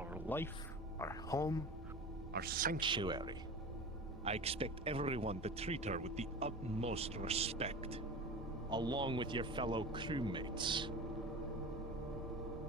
our life, our home, our sanctuary. I expect everyone to treat her with the utmost respect, along with your fellow crewmates.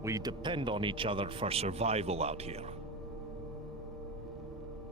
We depend on each other for survival out here.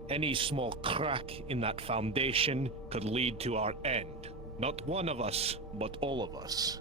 Any small crack in that foundation could lead to our end. Not one of us, but all of us.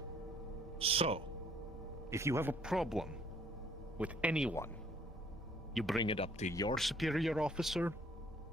So, if you have a problem with anyone, you bring it up to your superior officer,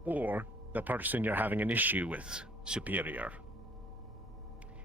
or the person you're having an issue with, superior.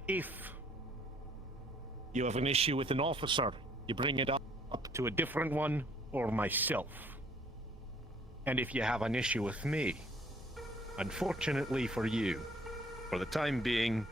If you have an issue with an officer, you bring it up to a different one, or myself. And if you have an issue with me, unfortunately for you, for the time being,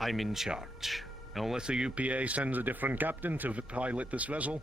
I'm in charge. Unless the UPA sends a different captain to pilot this vessel,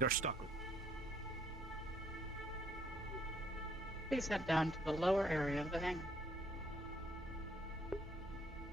you're stuck with me. Please head down to the lower area of the hangar.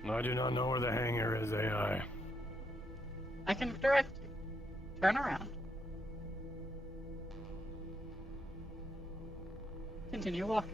I do not know where the hangar is, AI. I can direct you. Turn around. Continue walking.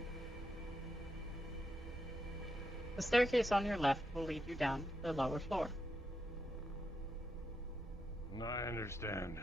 The staircase on your left will lead you down to the lower floor. I understand.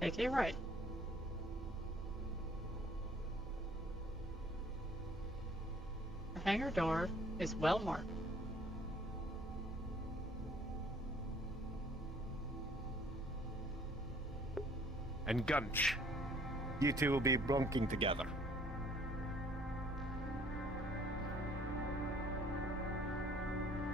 Take a right. The hangar door is well marked. And Gunch, you two will be bunking together.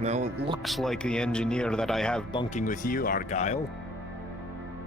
Now, it looks like the engineer that I have bunking with you, Argyle,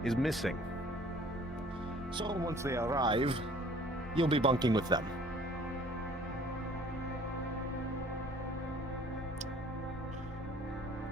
is missing. So once they arrive, you'll be bunking with them.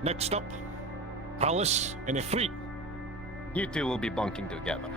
Next up, Palace and Ifrit. You two will be bunking together.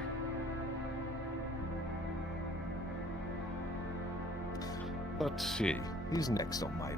Let's see, who's next on my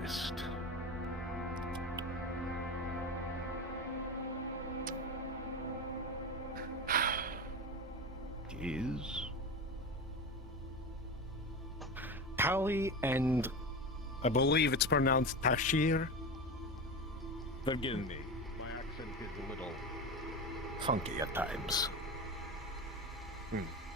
list? Is Pally and I believe it's pronounced Tashir. Forgive me, my accent is a little funky at times.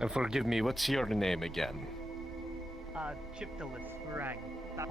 And forgive me, what's your name again? Chiptalis Varang. Dr.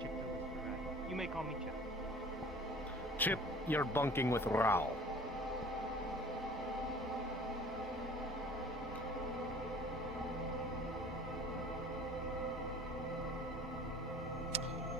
Chiptalis Varang. You may call me Chip. Chip, you're bunking with Rao.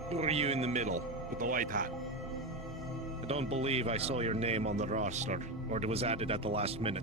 Who are you in the middle, with the white hat? I don't believe I saw your name on the roster, or it was added at the last minute.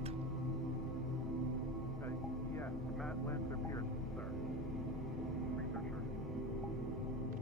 Yes, Matt Lancer Pierce, sir. Researcher.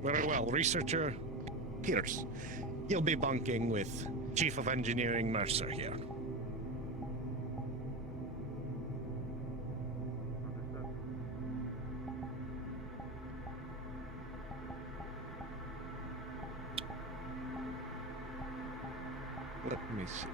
Very well, researcher Pierce. You'll be bunking with Chief of Engineering Mercer here. Let me see.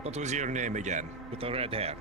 What was your name again, with the red hair?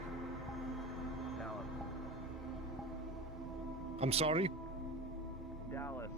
Dallas. I'm sorry? Dallas.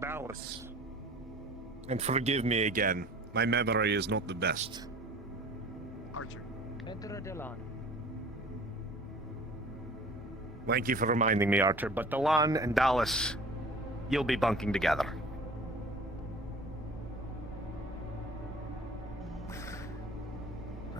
Dallas. And forgive me again, my memory is not the best. Archer. Pedro Delon. Thank you for reminding me, Archer, but Delan and Dallas, you'll be bunking together.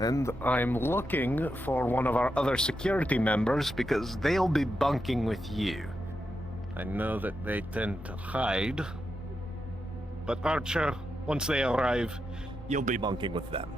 And I'm looking for one of our other security members because they'll be bunking with you. I know that they tend to hide, but Archer, once they arrive, you'll be bunking with them.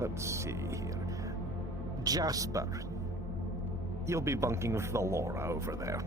Let's see here. Jasper. You'll be bunking with Valora over there.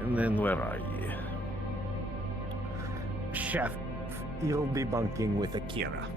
And then where are you? Chef, you'll be bunking with Akira.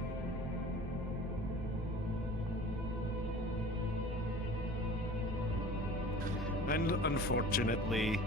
And unfortunately,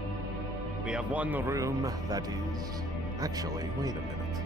we have one room that is... Actually, wait a minute.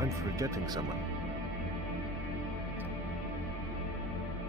I'm forgetting someone.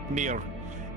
Mir,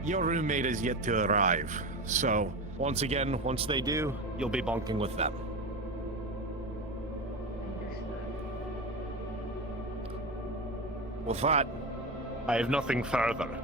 your roommate is yet to arrive. So, once again, once they do, you'll be bunking with them. With that, I have nothing further.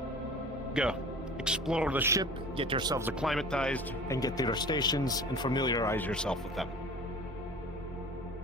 Go. Explore the ship, get yourselves acclimatized, and get to your stations and familiarize yourself with them.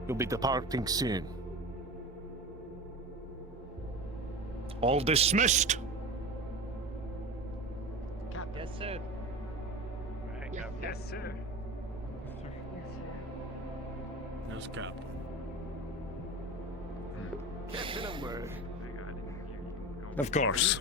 You'll be departing soon. All dismissed! Yes, sir. Yes, sir. No scope. Captain of word. Of course.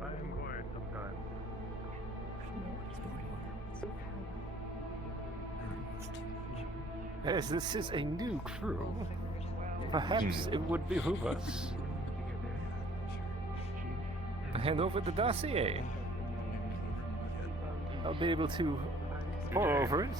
I am quiet sometimes. As this is a new crew, perhaps it would behoove us to hand over the dossier. I'll be able to pour over it,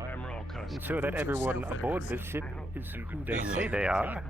I am raw cuss. ensure that everyone aboard this ship is who they say they are,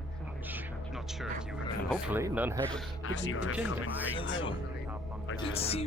Not sure if you and hopefully none have a hidden agenda.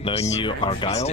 Knowing you, Argyle,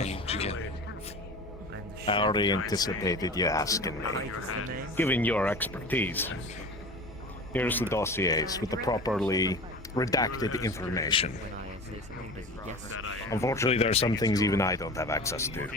I already anticipated you asking me. Given your expertise, here's the dossiers with the properly redacted information. Unfortunately, there are some things even I don't have access to.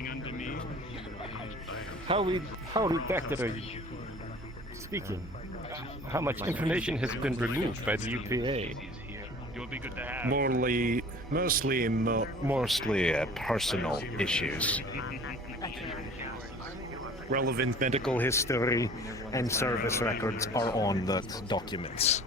How redacted are you speaking? How much information has been removed by the UPA? Mostly personal issues. Relevant medical history and service records are on the documents.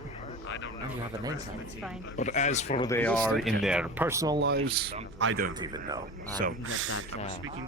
But as for they are in their personal lives, I don't even know. So,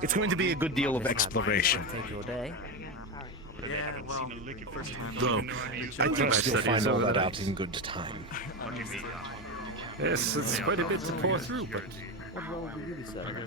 it's going to be a good deal of exploration. Yeah, well, first time. Though, I trust you'll find all that out in good time. Yes, it's quite a bit to pour through, but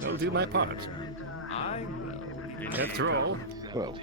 I'll do my part. After all, Well,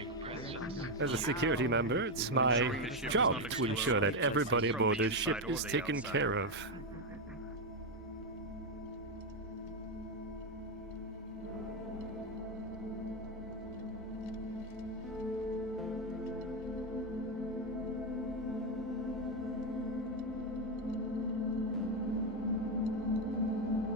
as a security member, it's my job to ensure that everybody aboard this ship is taken care of.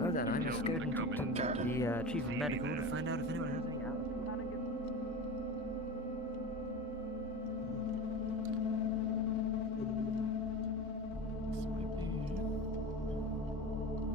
Well then, I must go and talk to the chief of medical to find out if anyone has any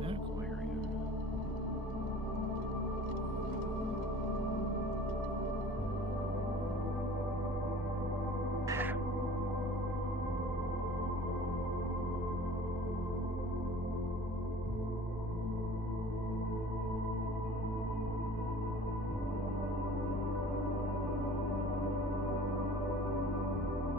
Medical area.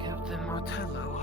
Captain Martello.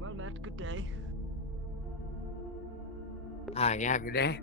Well, Matt, good day. Yeah, good day.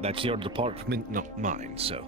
That's your department, not mine, so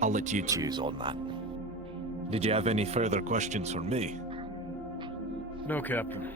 I'll let you choose on that. Did you have any further questions for me? No, Captain.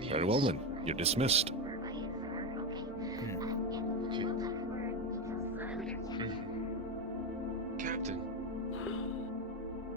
Very well then, you're dismissed. Captain,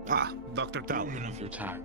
Ah, Dr. Tal. moment of your time.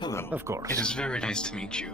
Hello. Of course. It is very nice to meet you.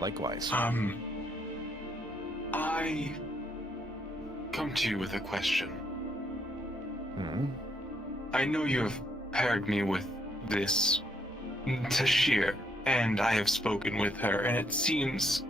Likewise. I come to you with a question. Hmm? I know you have paired me with this Tashir, and I have spoken with her, and it seems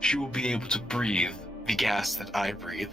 she will be able to breathe the gas that I breathe,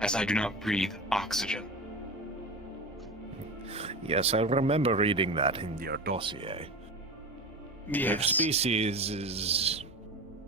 as I do not breathe oxygen. Yes, I remember reading that in your dossier. Their Yes. species is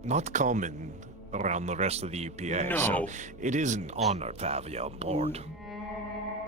not common around the rest of the UPA, No. so it is an honor to have you on board.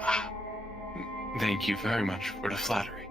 Ah, thank you very much for the flattery.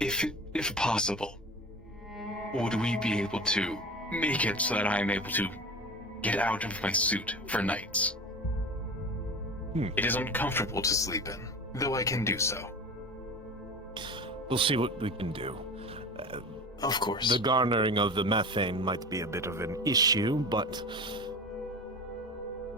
If possible, would we be able to make it so that I am able to get out of my suit for nights? It is uncomfortable to sleep in, though I can do so. We'll see what we can do. Of course. The garnering of the methane might be a bit of an issue, but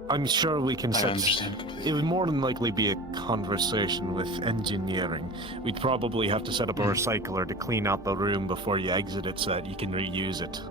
I'm sure we can I set... understand completely. It would more than likely be a conversation with engineering. We'd probably have to set up a recycler to clean out the room before you exit it so that you can reuse it.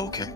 Okay.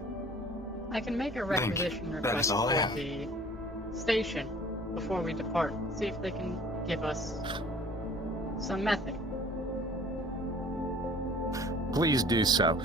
I can make a Thank you. requisition That request is all I for have. the station before we depart. See if they can give us some methane. Please do so.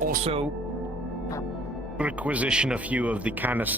Also, requisition a few of the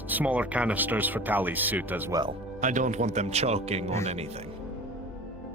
smaller canisters for Tally's suit as well. I don't want them choking on anything.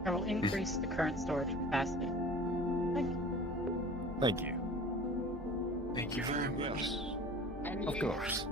I will increase the current storage capacity. Thank you. Thank you. Thank you very much. Of course.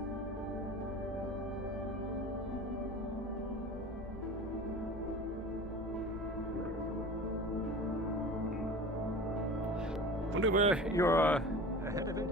Wonder where you're ahead of it.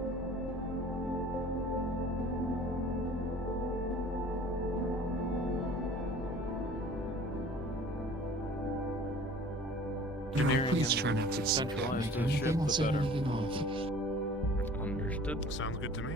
Please try not to centralize the anything ship, else the better. moving off. Understood. Sounds good to me.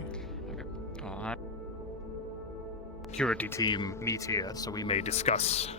Security team meet here so we may discuss,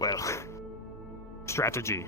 well, strategy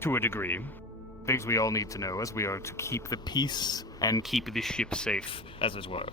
to a degree. Things we all need to know as we are to keep the peace and keep the ship safe, as it were.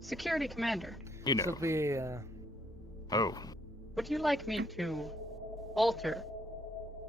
Security Commander, You This will know. be, Oh, would you like me to alter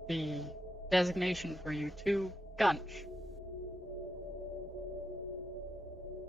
the designation for you to Gunch?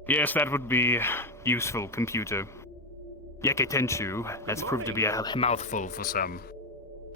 yes, that would be useful, computer. Yaketenshu has proved to be a mouthful for some.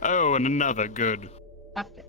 Oh, and another good. Update.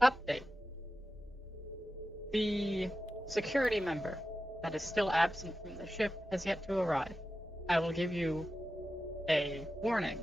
Update. The security member that is still absent from the ship has yet to arrive. I will give you a warning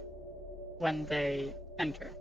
when they enter.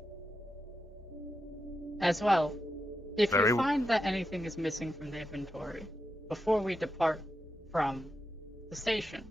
As well, if Very you w- find that anything is missing from the inventory before we depart from the station,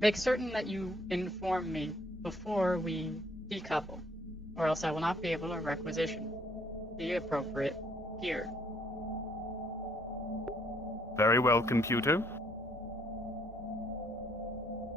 make certain that you inform me before we decouple, or else I will not be able to requisition the appropriate gear. Very well, computer.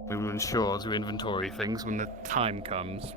We will ensure to inventory things when the time comes.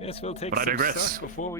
Yes, we'll take But I some digress. stock before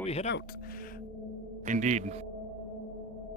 we head out. Indeed.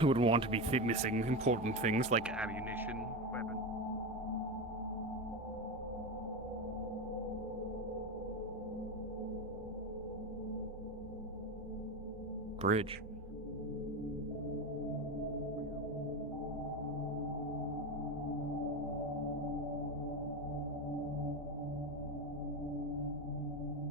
Who would want to be missing important things like ammunition, weapons? bridge.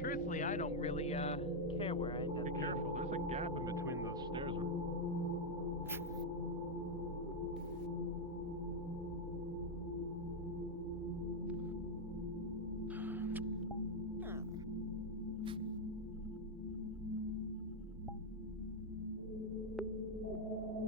Truthfully, I don't really care where I end up. Be careful, there's a gap in between those stairs.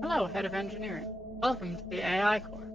Hello, Head of Engineering. Welcome to the AI Core.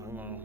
Hello.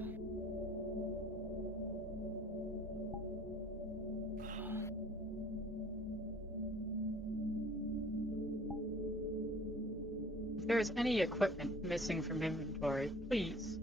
If there is any equipment missing from inventory, please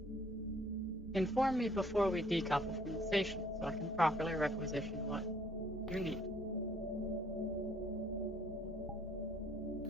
inform me before we decouple from the station so I can properly requisition what you need.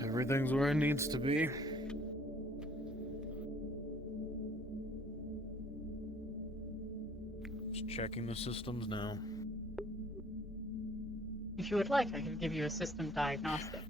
Everything's where it needs to be. Just checking the systems now. If you would like, I can give you a system diagnostic.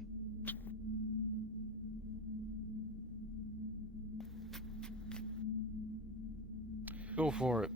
Go for it.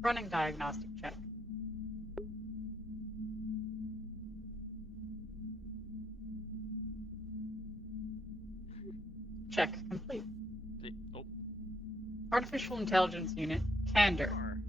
Running diagnostic check. Check complete. Oh, Artificial Intelligence Unit, Candor.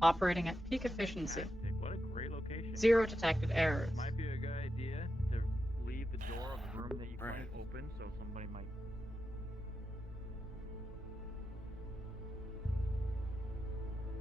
Operating at peak efficiency. What a great location. 0 detected errors. Might be a good idea to leave the door of the room that you find open so somebody might.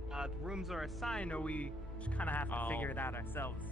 The rooms are assigned, or we just kind of have to figure it out ourselves.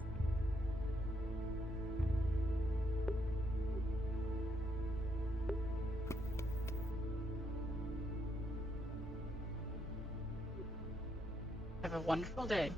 Have a wonderful day,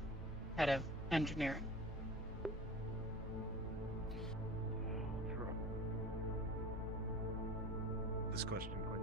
Head of Engineering. this question quite.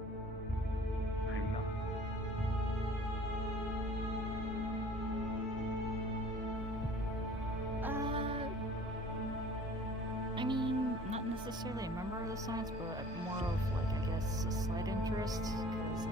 I mean, not necessarily a member of the science, but more of, like, I guess, a slight interest, because,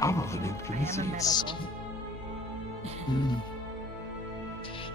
I'm an I am a enthusiast. medical.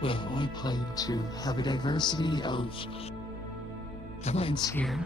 Well, I plan to have a diversity of events here,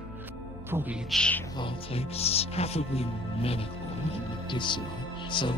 for which of all types, preferably medical and medicinal. So,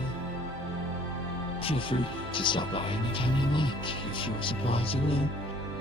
feel free to stop by anytime you like. If your supplies are low,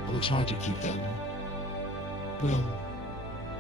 I will try to keep them well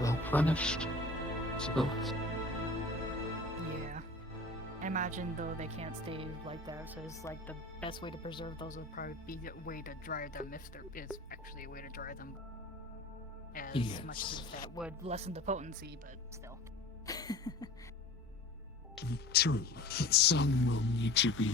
replenished. So, Yeah. I imagine, though, they can't stay like that, so it's like the best way to preserve those would probably be a way to dry them, if there is actually a way to dry them. As much as that would lessen the potency, but still. true, some will need to be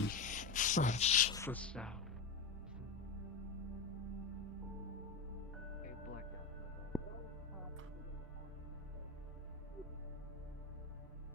fresh for sale.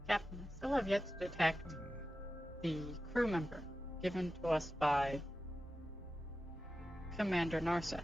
Captain, I still have yet to detect the crew member given to us by Commander Narsek.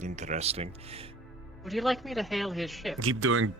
Interesting. Would you like me to hail his ship? Keep doing.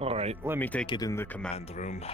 Alright, let me take it in the command room.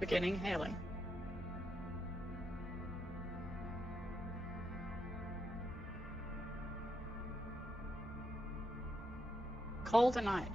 Beginning hailing. Call denied.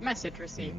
Message received.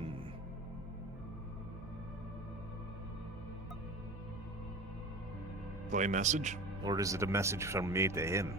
Play message? Or is it a message from me to him?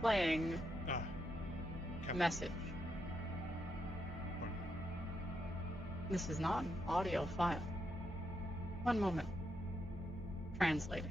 Playing message. This is not an audio file. One moment. Translating.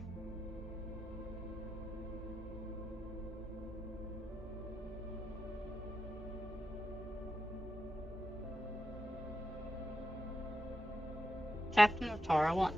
Captain of Tara 1,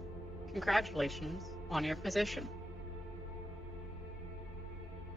congratulations on your position.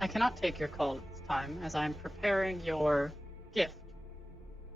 I cannot take your call at this time, as I am preparing your gift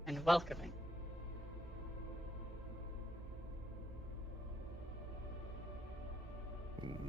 and welcoming.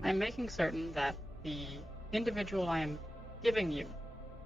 I am making certain that the individual I am giving you,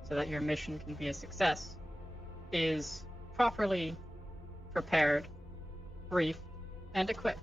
so that your mission can be a success, is properly prepared, briefed, and equipped.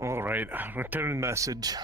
All right, return message.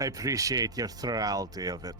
I appreciate your thoroughly of it.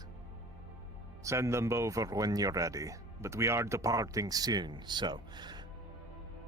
Send them over when you're ready, but we are departing soon, so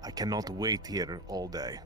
I cannot wait here all day.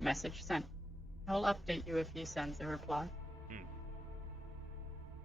Message sent. I'll update you if he sends a reply.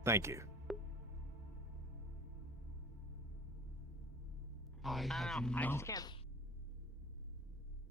Thank you. I have not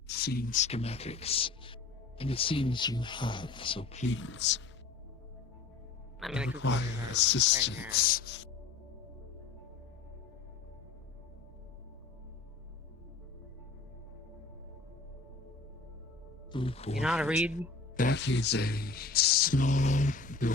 seen schematics, and it seems you have, so please. I require assistance. You know how to read? That is a small door.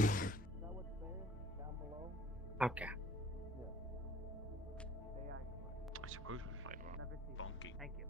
Okay. I suppose we fight Donkey. Thank you.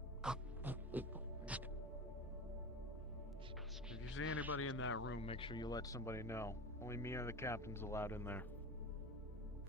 If you see anybody in that room, make sure you let somebody know. Only me or the captain's allowed in there.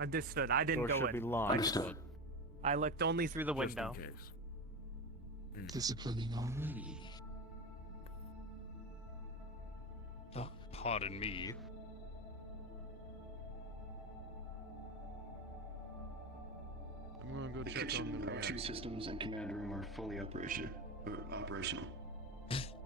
Understood. I didn't Door go should be in. locked. Understood. I looked only through the Just in window. case. Disciplining already. Pardon me. I'm gonna go The check on kitchen, the our two systems, and command room are fully operational.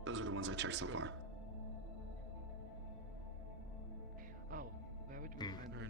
Those are the ones I checked so far. Oh, where would we find Very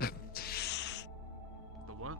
nice. The what?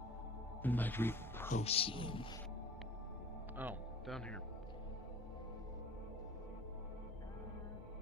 Might we proceed? Oh, down here.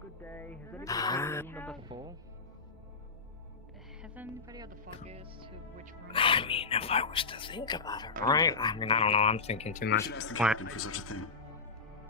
Good day. Has anybody found room number 4? Has anybody had the focus to which room? I mean, if I was to think about it, right? I mean, I don't know. I'm thinking too You much. should ask the captain for such a thing.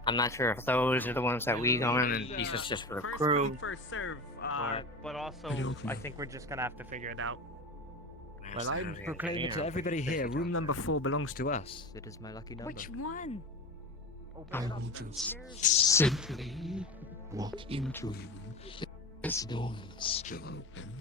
I'm not sure if those are the ones that we go in, and these is just for the First crew. come, first serve. Or- But also, I think we're just gonna have to figure it out. Well, I'm Sounds proclaiming to engineer. everybody here, room number 4 belongs to us. It is my lucky number. Which one? I will just simply walk into you. This door is still open.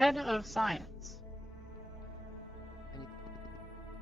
Head of Science.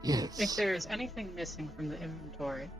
Yes. If there is anything missing from the inventory,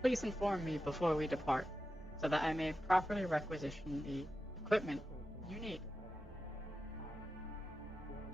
please inform me before we depart, so that I may properly requisition the equipment you need.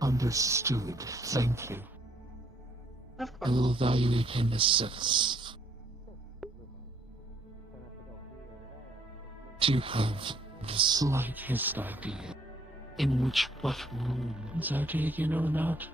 Understood. Thank you. Of I course. will evaluate and assess. Do you have the slightest idea in which what rooms are taken or not?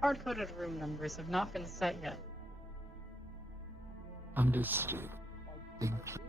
Hard-coded room numbers have not been set yet. Understood. Thank you.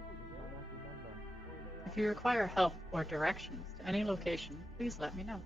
If you require help or directions to any location, please let me know.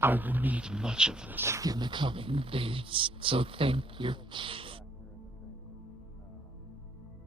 I will need much of this in the coming days, so thank you.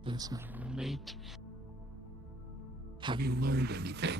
That's my roommate. Have you learned anything?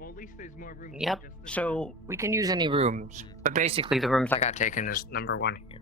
Well, at least there's more room. Yep. So we can use any rooms, but basically the rooms I got taken is number 1 here,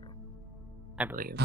I believe.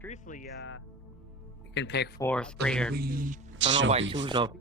Truthfully, We can pick 4, 3, or We don't know shall why be 2's open.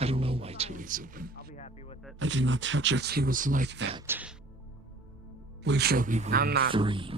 I don't know why 2 is open. I'll be happy with it. I did not touch it. He was like that. We shall be room I'm not- 3.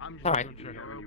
I'm just Alright. gonna check out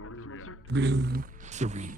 Room 3.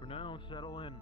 For now, settle in.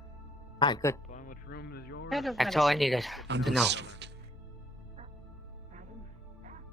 Alright, good. Find which room is yours. Head of That's all I medicine. needed to know. Understood.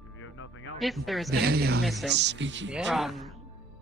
If you have nothing else, If there is The anything AI missing is speaking. Yeah. from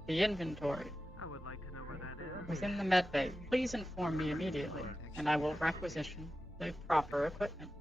the inventory I would like to know where that is. within the medbay, please inform me immediately, and I will requisition the proper equipment.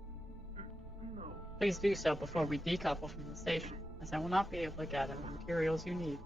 Please do so before we decouple from the station, as I will not be able to gather the materials you need.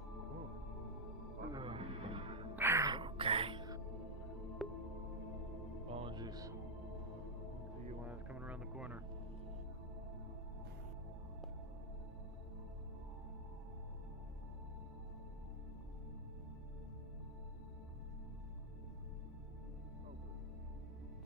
Okay.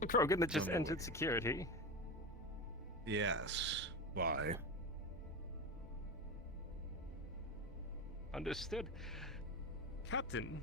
Krogan that just entered security. Yes. Why? Understood. Captain,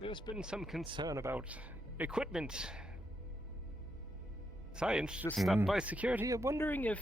there's been some concern about equipment. Science just stopped by security wondering if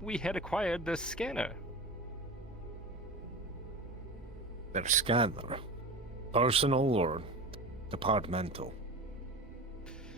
we had acquired the scanner. Their scanner? Personal or departmental?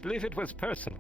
Believe it was personal.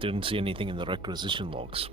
Didn't see anything in the requisition logs.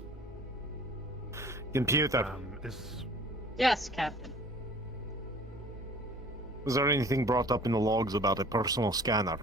Computer. Yes, Captain. Was there anything brought up in the logs about a personal scanner?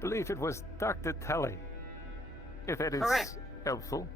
Believe it was Dr. Tully. If that is Correct. helpful.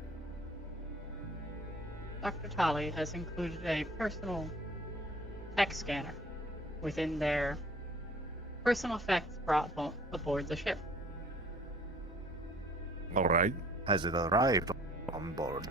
Dr. Tully has included a personal tech scanner within their personal effects brought aboard the ship. Alright. Has it arrived on board?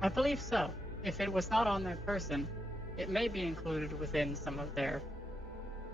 I believe so. If it was not on their person, it may be included within some of their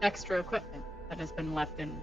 extra equipment that has been left in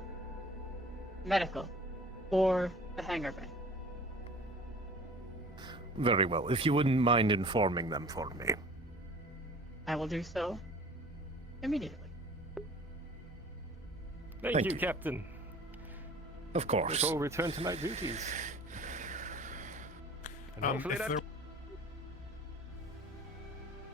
medical or the hangar bay. Very well. If you wouldn't mind informing them for me. I will do so immediately. Thank you, Captain. Of course. I will return to my duties. And hopefully that...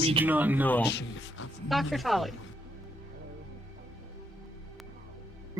We do not know. Dr. Tully,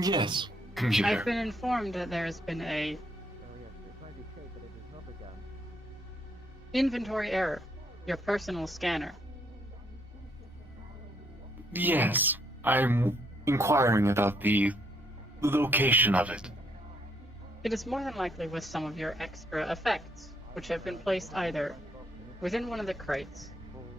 Yes, computer. I've been informed that there has been a inventory error. Your personal scanner. Yes, I'm inquiring about the location of it. It is more than likely with some of your extra effects, which have been placed either within one of the crates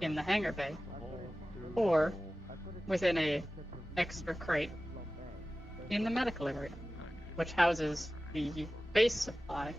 in the hangar bay, or within a extra crate in the medical area, which houses the base supply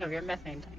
of your methane tanks.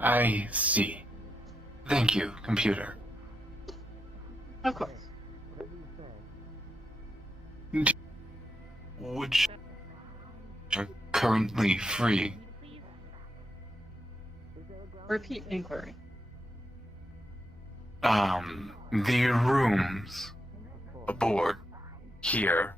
I see. Thank you, computer. Of course. Which are currently free? Repeat inquiry. The rooms aboard here.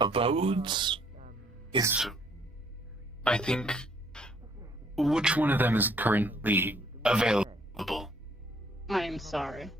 Abodes is, I think, which one of them is currently available? I am sorry.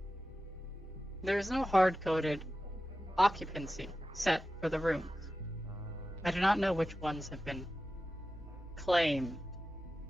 There is no hard-coded occupancy set for the rooms. I do not know which ones have been claimed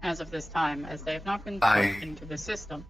as of this time, as they have not been put into the system.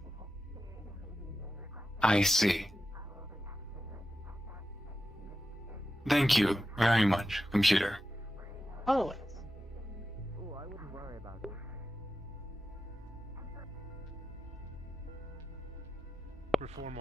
I see. Thank you very much, computer. Always.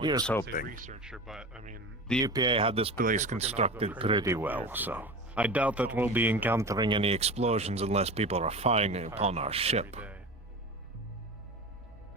Here's hoping. Researcher, but, I mean, The UPA had this place constructed pretty well, so I doubt that we'll be encountering any explosions unless people are firing upon our ship.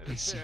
I see.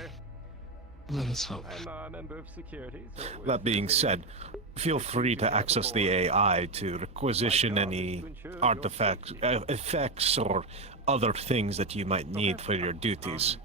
Let us hope. I'm a member of security, so... That being said, feel free to access the AI to requisition any artifacts, effects, or other things that you might need for your duties.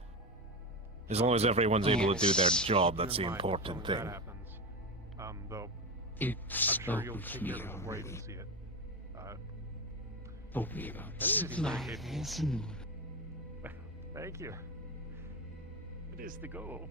As long as everyone's able to do their job, that's the important thing. Though, It I'm spoke sure you'll with take me care of it before you already. can see it. Told me about supplies and... Thank you. It is the goal.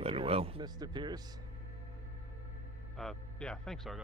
Very well. Mr. Pierce. Yeah, thanks, Argo.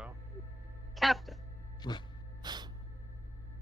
Captain,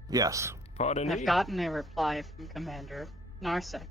Yes. Pardon I've me? gotten a reply from Commander Narsec.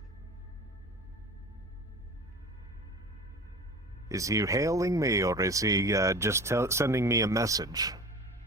Is he hailing me, or is he just sending me a message?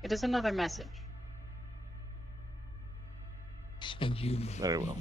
It is another message. And you... Very well.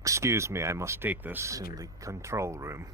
Excuse me, I must take this in the control room.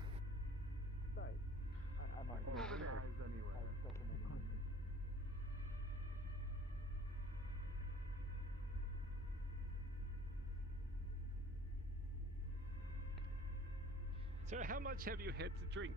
Sir, how much have you had to drink?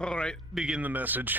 All right, begin the message.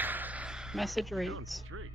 Message reads, Drink.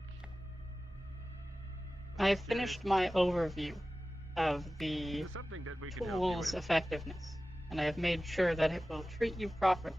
I have finished my overview of the Something that we can help you tool's with. effectiveness, and I have made sure that it will treat you properly.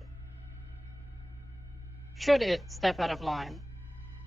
Should it step out of line,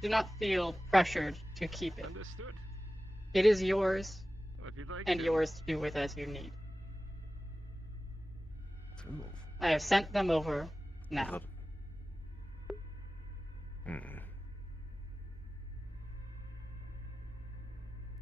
do not feel pressured to keep it. Understood. It is yours, If you'd like and to. yours to do with as you need. Ooh. I have sent them over now.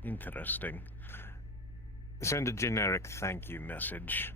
Interesting. Send a generic thank you message.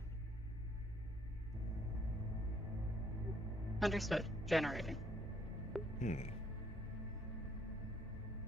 Understood. Generating.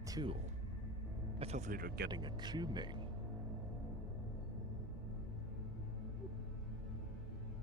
Tool. I thought they were getting a crewmate.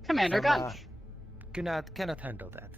Commander Gunch. Cannot handle that.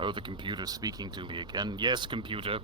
Oh, the computer's speaking to me again. Yes, computer.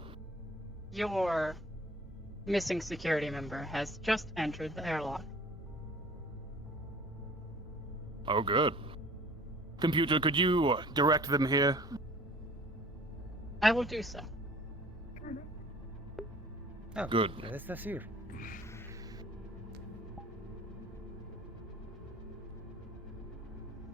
Your missing security member has just entered the airlock. Oh, good. Computer, could you direct them here? I will do so. Oh, Good. That's here.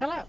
Hello.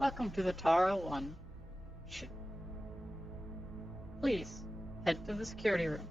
Welcome to the Tara 1 ship. Please, head to the security room.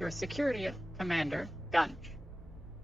Your security commander, Gunch,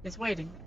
is waiting there.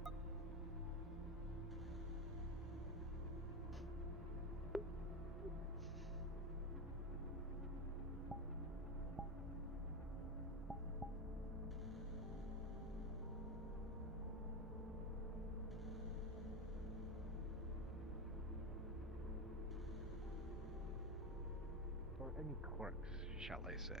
Or any quirks, shall I say.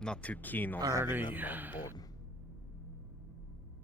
Not too keen on Already. having them on board.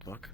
Look.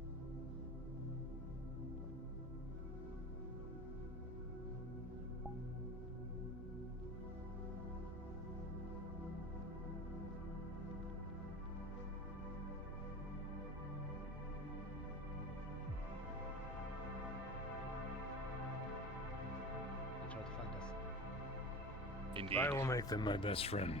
They try to find us. Indeed. I will make them my best friend.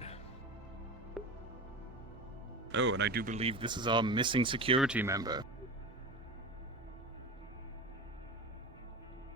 Oh, and I do believe this is our missing security member.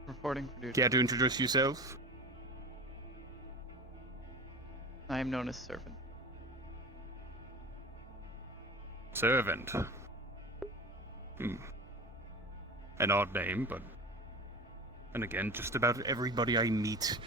Reporting for duty. Care to introduce yourself? I am known as Servant. Servant. An odd name, but... And again, just about everybody I meet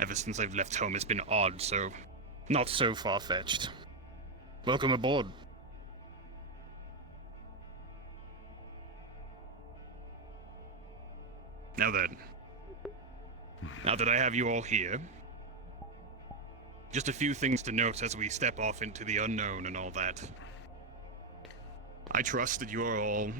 ever since I've left home has been odd, so... Not so far-fetched. Welcome aboard. Now then. Now that I have you all here... Just a few things to note as we step off into the unknown and all that. I trust that you are all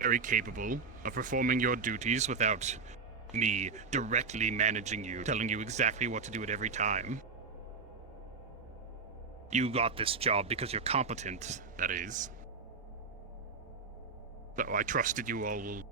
very capable of performing your duties without me directly managing you, telling you exactly what to do at every time. You got this job because you're competent, that is. So I trust that you all will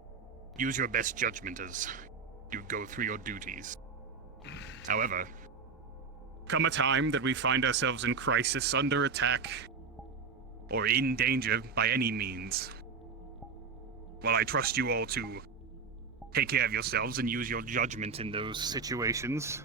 use your best judgment as you go through your duties. However, come a time that we find ourselves in crisis, under attack, or in danger by any means, well, I trust you all to take care of yourselves and use your judgment in those situations.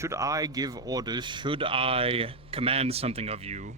Should I give orders, should I command something of you,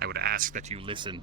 I would ask that you listen.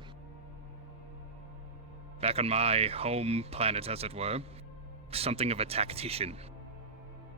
Back on my home planet, as it were, something of a tactician.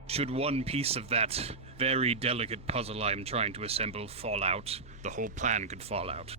Should one piece of that very delicate puzzle I am trying to assemble fall out, the whole plan could fall out.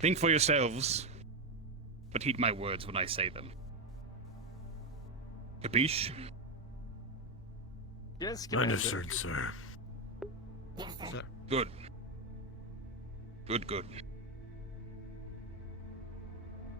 Think for yourselves, but heed my words when I say them. Capiche? Yes, Commander. Understood, sir. Sir. Good. Good.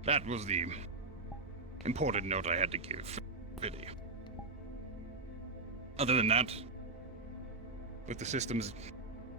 That was the important note I had to give. Really. Other than that, with the systems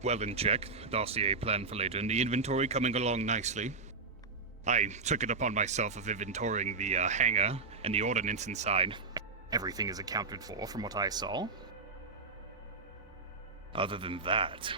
well in check, dossier plan for later, and the inventory coming along nicely, I took it upon myself of inventorying the hangar and the ordnance inside. Everything is accounted for from what I saw. Other than that,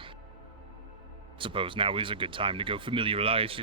suppose now is a good time to go familiarize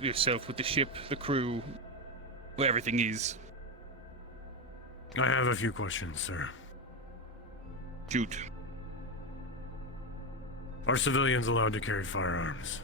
yourself with the ship, the crew, where everything is. I have a few questions, sir. Shoot. Are civilians allowed to carry firearms?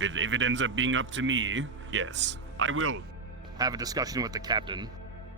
If it ends up being up to me, yes. I will have a discussion with the captain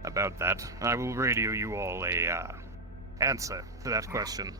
about that. I will radio you all a answer to that question.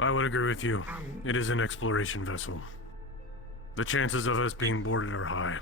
I would agree with you. It is an exploration vessel. The chances of us being boarded are high.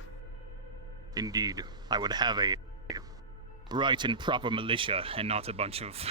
Indeed. I would have a right and proper militia and not a bunch of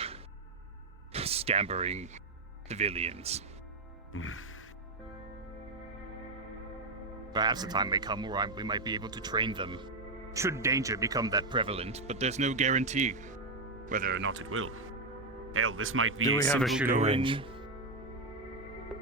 scampering civilians. Perhaps the time may come where we might be able to train them, should danger become that prevalent, but there's no guarantee whether or not it will. Hell, this might be Do we have a shooting range?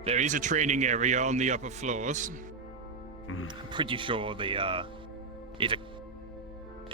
There is a training area on the upper floors. I'm pretty sure it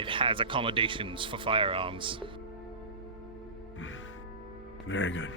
has accommodations for firearms. Very good.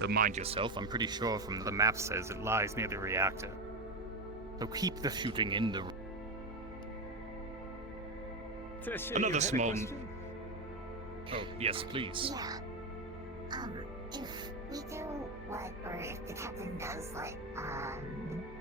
So mind yourself, I'm pretty sure from the map says it lies near the reactor. So keep the shooting in the... Another small... Oh, yes, please. Yeah. If we do what, or if the captain does let,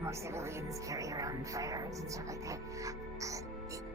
more civilians carry around firearms and stuff like that,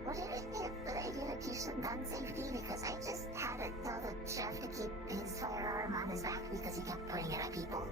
would it be a good idea to teach them gun safety? Because I just had to tell the chef to keep his firearm on his back because he kept pointing it at people.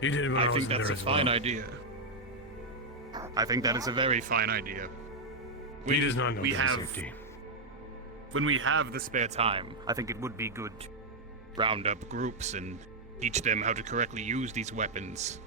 He did when I think was that's there a as fine well. idea. I think that is a very fine idea. He does not know gun safety. When we have the spare time, I think it would be good to round up groups and teach them how to correctly use these weapons.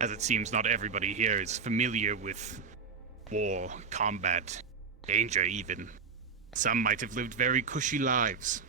As it seems not everybody here is familiar with war, combat, danger even. Some might have lived very cushy lives.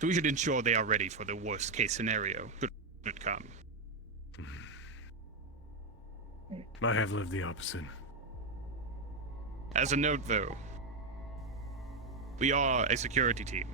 So we should ensure they are ready for the worst case scenario, should it come. I have lived the opposite. As a note though, we are a security team.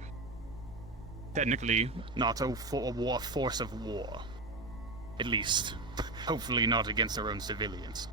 Technically, not a force of war. At least, hopefully not against our own civilians.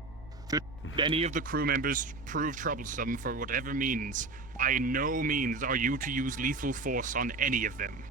Should any of the crew members prove troublesome for whatever means, by no means are you to use lethal force on any of them.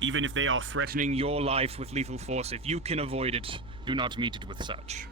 Even if they are threatening your life with lethal force, if you can avoid it, do not meet it with such.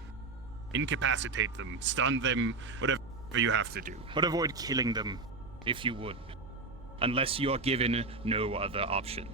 Incapacitate them, stun them, whatever you have to do. But avoid killing them, if you would. Unless you are given no other option.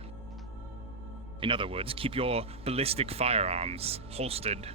In other words, keep your ballistic firearms holstered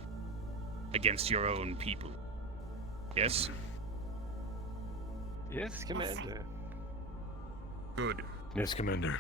against your own people. Yes? Yes, Commander. Good. Yes, Commander.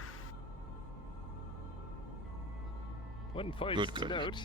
One point to note.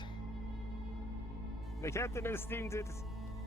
The captain has deemed it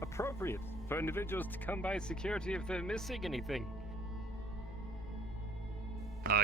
appropriate for individuals to come by security if they're missing anything.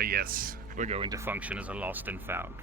Yes. We're going to function as a lost and found.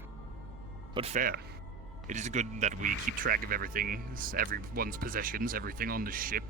But fair. It is good that we keep track of everything, everyone's possessions, everything on the ship.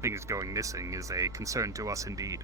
Things going missing is a concern to us indeed.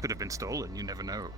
Could have been stolen, you never know.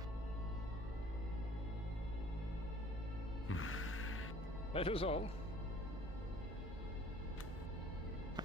That is all.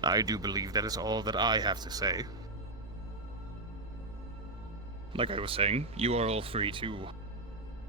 I do believe that is all that I have to say. Like I was saying, you are all free to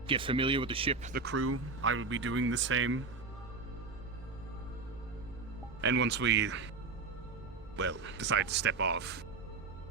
get familiar with the ship, the crew. I will be doing the same. And once we, well, decide to step off,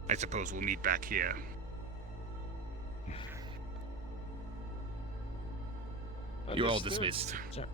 I suppose we'll meet back here. You're all dismissed. Sure.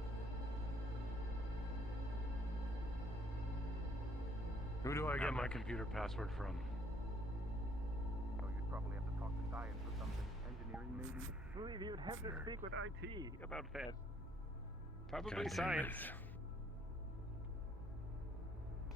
Who do I get my computer password from? Oh, you'd probably have to talk to science or something. Engineering, maybe? I believe you'd have to speak with IT about that. Probably God science.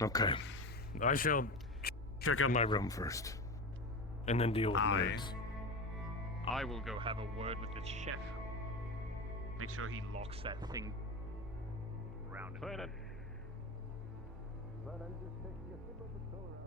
Okay. I shall check out my room first. And then deal with nerds. I will go have a word with the chef. Make sure he locks that thing around him. But I'm just taking a sip of the soda.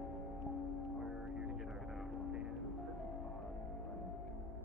We're here to get our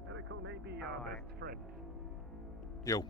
Medical may be our best friend. Yo.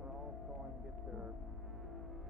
We're all going to get their,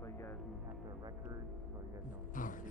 so you guys have their records, so you guys know what to do.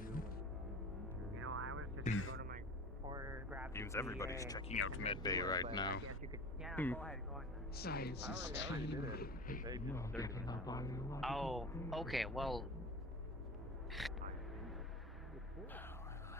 You know, I was just going to my corner, grab the Seems everybody's PA. checking out Medbay right now. Yes, you could, yeah, Hmm. go ahead, go ahead. Science is I already did it. They just, they're doing it. Oh, okay, well,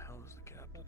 How is the captain?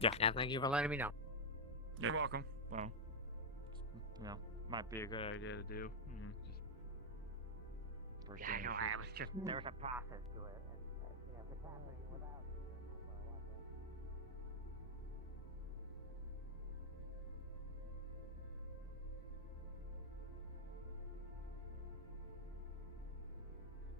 yeah, thank you for letting me know. You're welcome. Well, you know, might be a good idea to do. Just first Yeah, I thing know, you I should- was just, there was a process to it, and, you know, if it's happening without me, well, what the...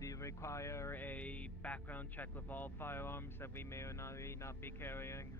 Do you require a background check with all firearms that we may or may not be carrying?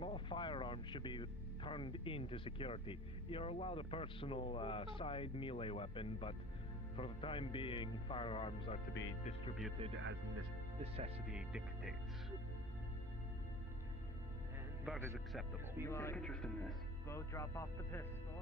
All firearms should be turned into security. You're allowed a personal side melee weapon, but for the time being, firearms are to be distributed as necessity dictates. That is acceptable. Eli, interest in this. go drop off the pistol.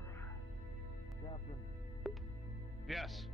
Captain. Yes.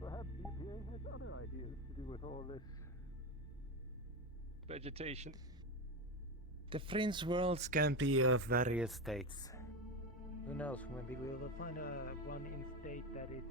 Perhaps the EPA has other ideas to do with all this vegetation. The fringe worlds can be of various states. Who knows, maybe we will find one in state that is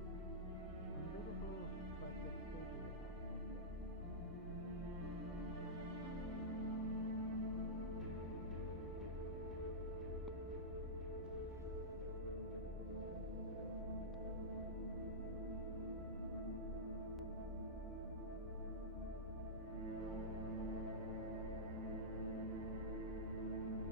unlivable, but with stable.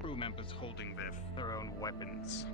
Crew members holding their own weapons.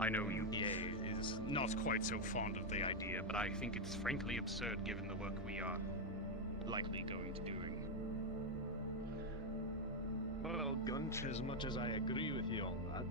I know UPA is not quite so fond of the idea, but I think it's frankly absurd given the work we are likely going to doing. Well, Gunch, as much as I agree with you on that,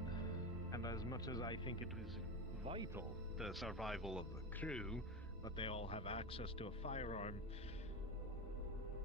and as much as I think it is vital to the survival of the crew that they all have access to a firearm,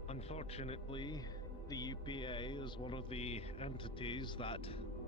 unfortunately, the UPA is one of the entities that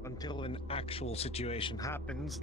until an actual situation happens,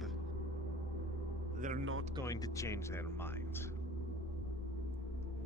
they're not going to change their minds.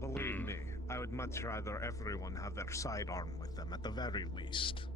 Believe me, I would much rather everyone have their sidearm with them, at the very least.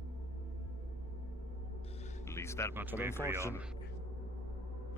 At least that much But we agree on.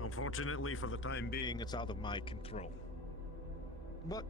Unfortunately, for the time being, it's out of my control. But,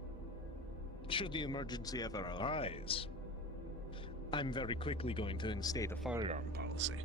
should the emergency ever arise, I'm very quickly going to instate a firearm policy.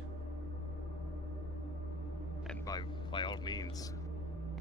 And by all means,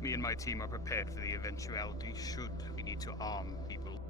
me and my team are prepared for the eventuality should we need to arm people.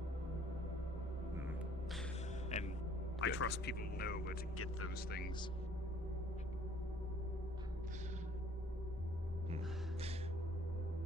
And I trust people know where to get those things.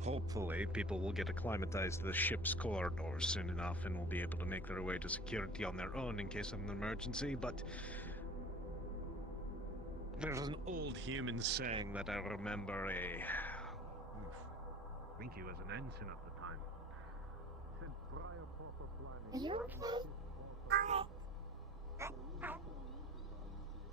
Hopefully, people will get acclimatized to the ship's corridors soon enough and will be able to make their way to security on their own in case of an emergency, but there's an old human saying that I remember I think he was an ensign at the time. He said, prior proper planning. Are you okay?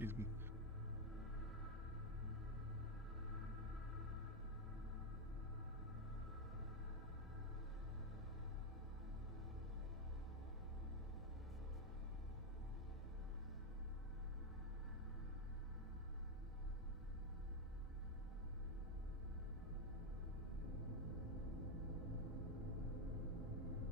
Excuse me.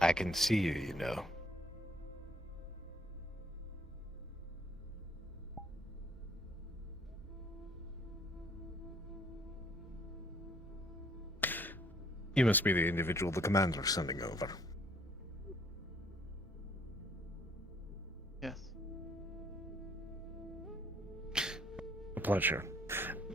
I can see you, you know. You must be the individual the commander's sending over. pleasure.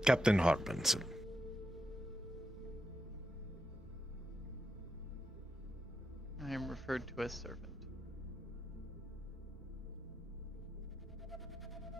Captain Harbinson. I am referred to as servant.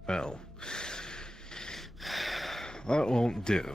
Well, that won't do.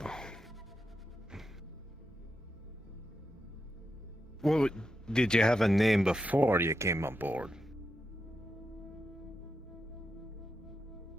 Well, did you have a name before you came on board?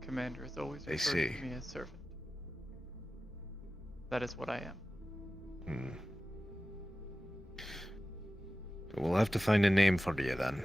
Commander has always I referred see. to me as servant. That is what I am. We'll have to find a name for you then.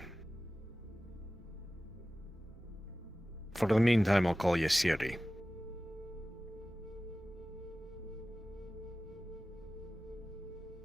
For the meantime, I'll call you Siri.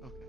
Okay.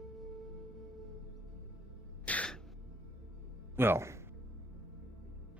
Well,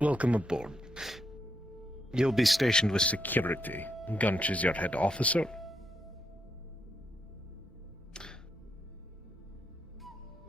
welcome aboard. You'll be stationed with security. Gunch is your head officer.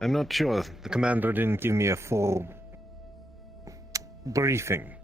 I'm not sure. The commander didn't give me a full briefing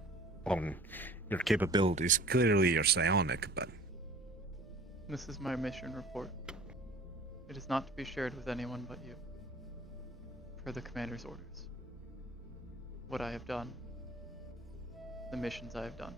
on your capabilities. Clearly you're psionic, but... This is my mission report. It is not to be shared with anyone but you. Per the commander's orders. What I have done. The missions I have done.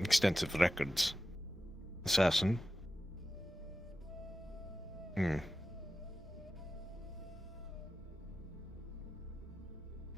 Extensive records. Assassin. The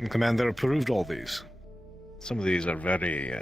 commander approved all these. Some of these are very,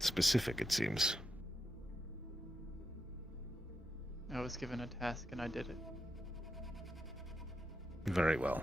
specific, it seems. I was given a task and I did it. Very well.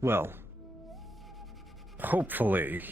Well, hopefully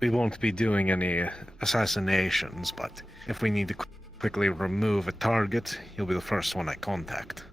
we won't be doing any assassinations, but if we need to quickly remove a target, you'll be the first one I contact.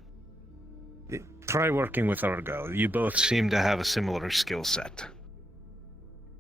Try working with Argo. You both seem to have a similar skill set.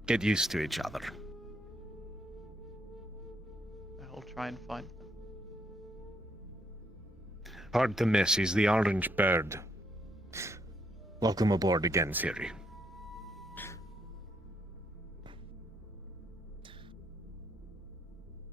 Get used to each other. I will try and find them. Hard to miss, he's the orange bird. Welcome aboard again, Theory.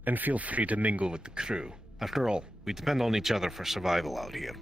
And feel free to mingle with the crew. After all, we depend on each other for survival out here.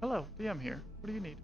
Hello, DM here. What do you need?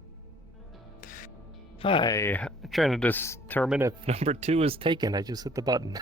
Hi, I'm trying to determine if number 2 is taken. I just hit the button.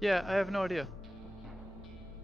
Yeah, I have no idea.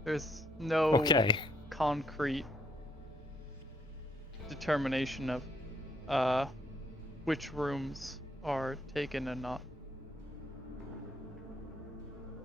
There's no concrete determination of which rooms are taken and not.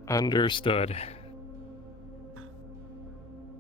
Understood.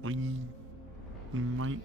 We might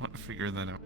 want to figure that out.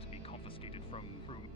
To be confiscated from room.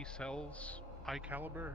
he sells high caliber?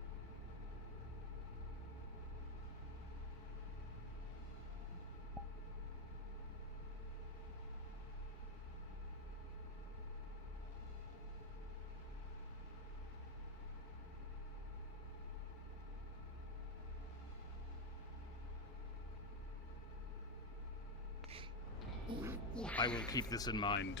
I will keep this in mind.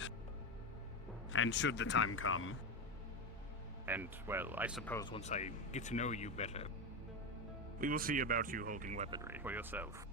And should the time come, and, well, I suppose once I get to know you better, we will see about you holding weaponry for yourself.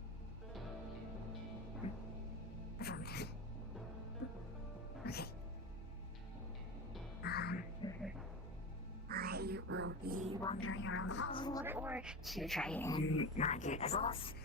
I will be wandering around the halls a little bit more to try and not get as lost.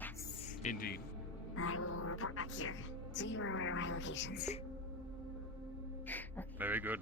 Yes. Indeed. I will report back here. So you are aware of my locations. Very good.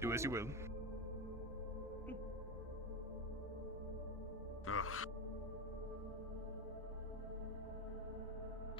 Do as you will. Ugh.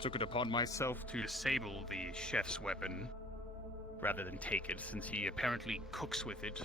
Took it upon myself to disable the chef's weapon, rather than take it, since he apparently cooks with it.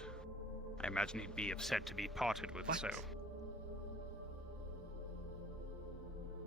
I imagine he'd be upset to be parted with, so...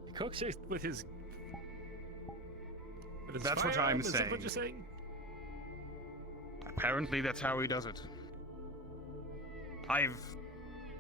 He cooks it with his... That's what I'm saying. Is that what you're saying? Apparently that's how he does it. I've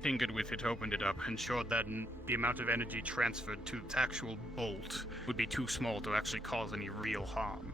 tinkered with it, opened it up, ensured that the amount of energy transferred to its actual bolt would be too small to actually cause any real harm.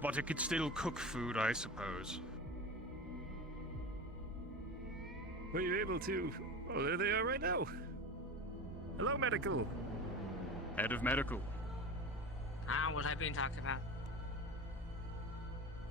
But it could still cook food, I suppose. Were you able to... Oh, there they are right now. Hello, medical. Head of medical. Was I being talked about?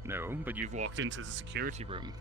No, but you've walked into the security room.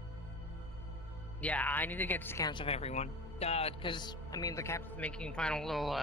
Yeah, I need to get scans of everyone. Because, I mean, the captain's making final little,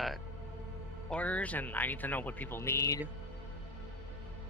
orders, and I need to know what people need.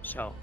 So,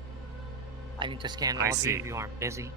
I need to scan all of you if you aren't busy.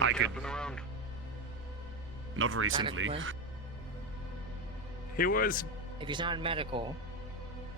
I could... Not recently. He was... If he's not in medical...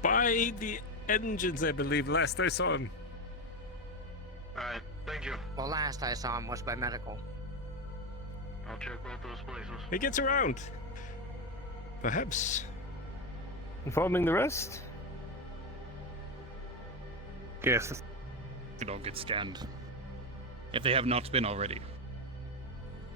By the engines, I believe, last I saw him. Alright, thank you. Well, last I saw him was by medical. I'll check both those places. He gets around. Perhaps... informing the rest? Yes. Could all get scanned. If they have not been already.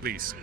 Please.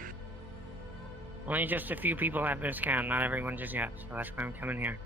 Only just a few people have been scanned, not everyone just yet, so that's why I'm coming here.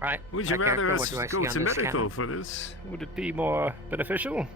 Right. Would you rather us go to medical for this? Would it be more beneficial?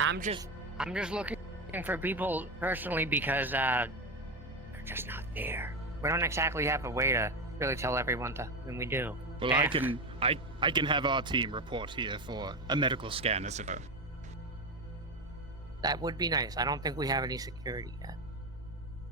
I'm just looking for people personally because they're just not there. We don't exactly have a way to really tell everyone when we do. Well, I can have our team report here for a medical scan as it were. That would be nice. I don't think we have any security yet.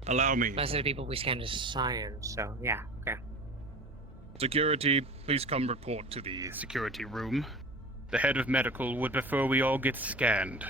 Allow me. Most of the people we scanned is science, so yeah, okay. Security, please come report to the security room. The head of medical would prefer we all get scanned.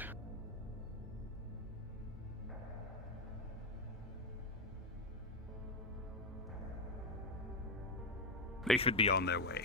They should be on their way.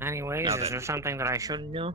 Anyways, is there something that I shouldn't do?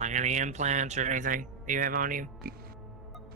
Like any implants or anything that you have on you?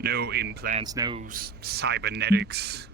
No implants, no cybernetics.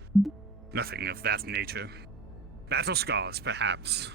Nothing of that nature. Battle scars, perhaps.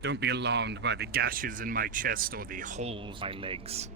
Don't be alarmed by the gashes in my chest or the holes in my legs.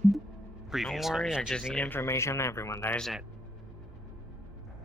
Don't worry, I just need information on everyone, that is it.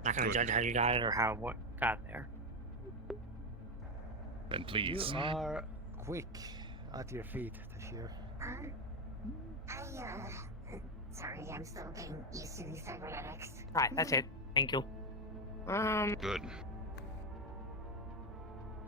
Not gonna judge how you got it or what got there. Then please. You are quick at your feet, Tashir. Sorry, I'm still getting used to these cybernetics. Alright, that's it. Thank you. Good.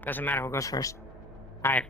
Doesn't matter who goes first. Alright.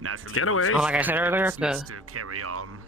Naturally, get away. Well, like I said earlier, to carry on.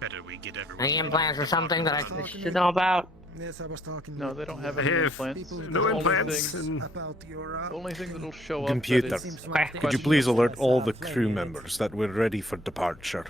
Better we get everyone. Any implants or something that I should know about? Yes, I was talking. No, they don't have I any have implants. no The only implants, thing- and About your The only thing that'll show up Computer, that is could you please alert all the crew members that we're ready for departure?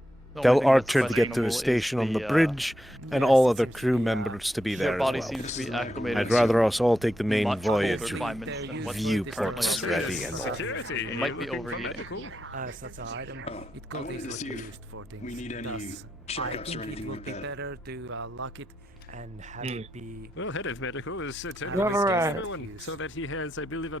The only Tell thing that's Archer to get to questionable his is station on the the, bridge, and all other crew members to be there Their body as well. seems to be acclimated I'd rather to us all take the main much colder Voyage climates than what's viewports currently on ready and Earth. Security, It might be looking for overheating. medical? such an item. It I could wanted to easily see be if used for things. we need any Thus, I checkups or think it anything would like be that. better to lock it and have it be. Well, head of medical is attending You ever, everyone so that he has, I believe, a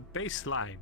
baseline.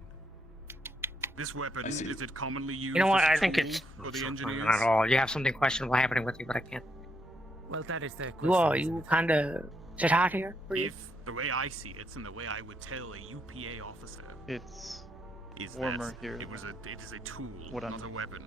This weapon, is it commonly used? You know what? as a I think tool it's for the engineers? not at all. You have something questionable happening with you, but I can't. Well, that is the question. You kind of. Is it hot here for you? If the way I see it, and the way I would tell a UPA officer, It's is warmer that here. it is a tool, What not a weapon.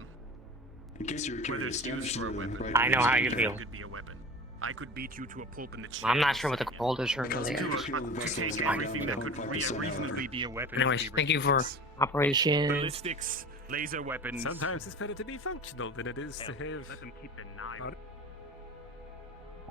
In case you're Whether curious, it's used for a weapon. right I know how you It feel. could be a weapon. I could beat you to a pulp in the chest. I'm not sure what the coldest room really To is. take everything that could reasonably be a weapon. and Anyways, be thank you for ridiculous. operations. Ballistics, laser weapons. Sometimes it's better to be functional than it is to have. Let them keep the knife.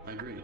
I agree.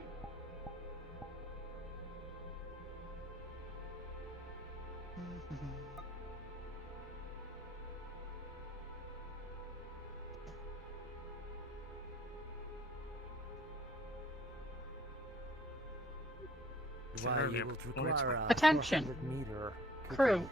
Why you would require a Attention. 400-meter Crew,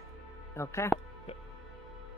Okay.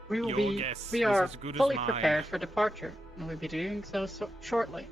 we will Your be. guess We is are as good as fully mine. prepared for departure, and we'll be doing so shortly.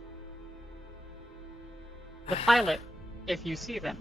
The pilot, if you see them,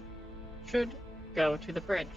should go to the bridge.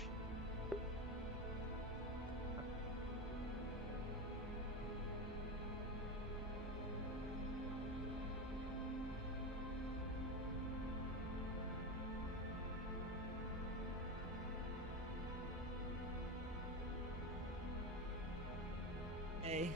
Hey.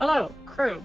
Hello, crew.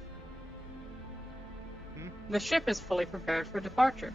The ship is fully prepared for departure.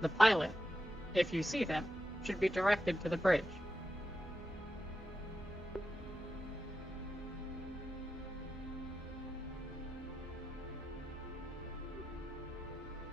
The pilot, if you see them, should be directed to the bridge.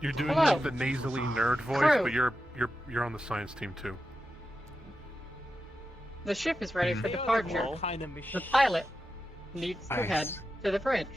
You're doing Hello. the nasally nerd voice, Crew. but you're on the science team too. The ship is ready for Mhm. departure. The pilot needs to head to the bridge.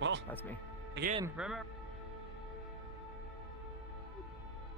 Well, that's me. Again, remember?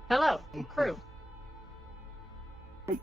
Hello, crew.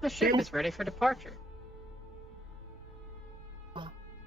The ship is ready for departure.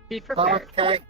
Be prepared. Okay.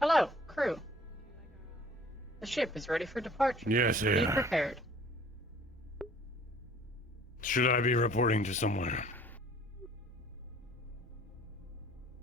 Hello, crew. The ship is ready for departure. Yes, Be yeah. prepared. Should I be reporting to someone?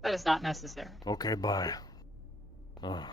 That is not necessary. Okay, bye. Oh,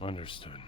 understood.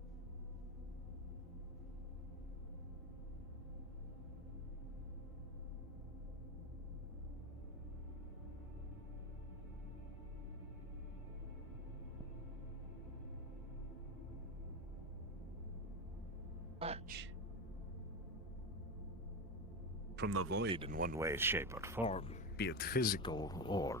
From the void in one way, shape, or form, be it physical or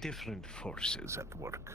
different forces at work.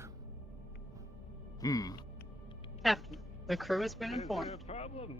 Captain, the crew has been informed. No problem.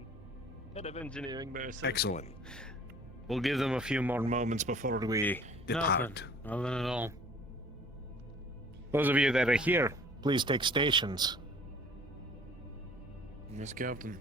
Head of engineering, Mercer. Excellent. We'll give them a few more moments before we depart. Nothing at all. Those of you that are here, please take stations. Yes, Captain.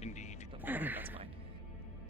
Indeed. That's mine.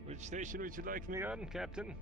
Which station would you like me on, Captain?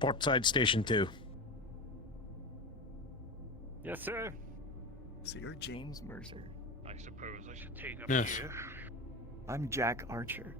Portside Station 2. Yes, sir. So you're James Mercer. I suppose I should take up Yes. here. I'm Jack Archer.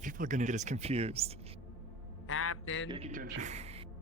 People are gonna get us confused. Captain.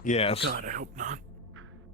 Yes. God, I hope not.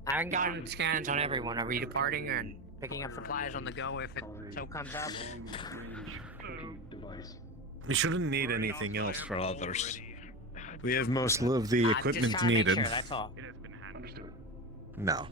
I haven't gotten scans on everyone. Are we departing and picking up supplies on the go if it so comes up? We shouldn't need anything else for others. We have most of the I'm just equipment trying to make needed. sure, that's all. No.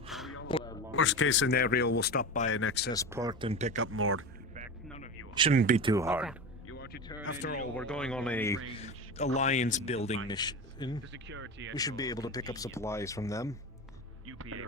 Worst case scenario, we'll stop by an excess port and pick up more. Shouldn't be too hard. After all, we're going on a alliance building mission. We should be able to pick up supplies from them.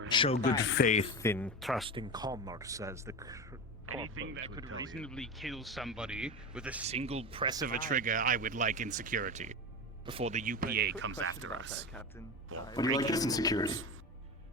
Show good faith in trusting commerce, as the Anything that could reasonably kill somebody with a single press of a trigger, I would like in security. Before the UPA comes after us. Captain. What do you like this in security?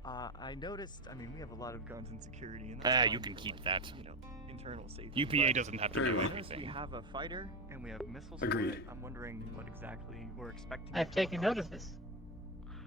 I noticed, I mean, we have a lot of guns in security. And You can keep that. You know, internal safety. UPA but doesn't have to Very do well. I noticed we everything. have a fighter and we have missiles. Agreed. For it. I'm wondering what exactly we're expecting. I've taken note of this,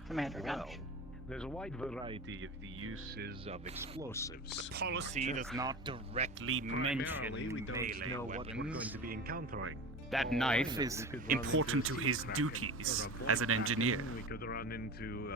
Commander Well, Gunch. there's a wide variety of the uses of explosives. The policy does not directly mention Primarily, we don't melee know what we're weapons. going to be encountering. That knife is important to his duties as an engineer. We could run into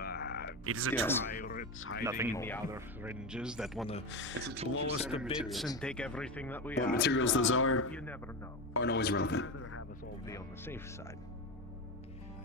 It is a Yes. tool. pirates hiding Nothing in more. the outer fringes that want to It's a tool blow for us to standard bits materials. and take everything that we What have. materials those are You never know. aren't always relevant. I'd rather have us all be on the safe side.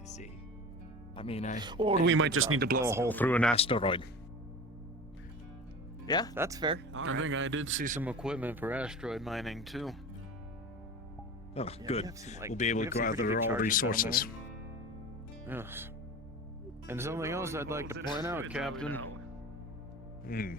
I see. I mean, I. Or we might just need to blow a hole through an asteroid. Yeah, that's fair. I think I did see some equipment for asteroid mining too. Oh, we good. have some, like- We'll be able we to have some pretty gather good all charges down resources. there. Yes. And something else I'd like to point out, Captain. Hmm.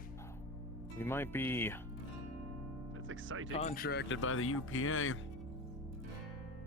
We might be That's exciting. contracted by the UPA,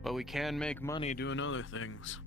but we can make money doing other things.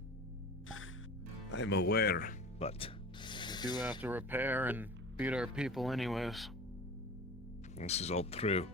I'm aware, but We do have to repair and feed our people anyways. this is all true.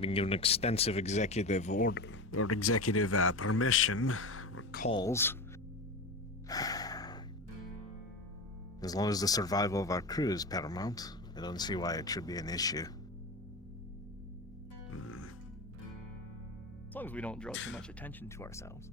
Been given extensive executive order or executive permission or calls. As long as the survival of our crew is paramount, I don't see why it should be an issue. As long as we don't draw too much attention to ourselves.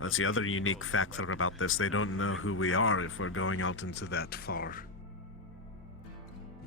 That's the other unique factor about this. They don't know who we are if we're going out into that far.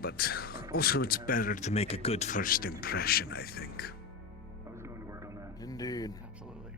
But also it's better to make a good first impression, I think. I was going to work on that. Indeed. Absolutely.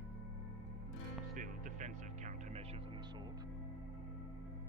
Still, defensive countermeasures and assault.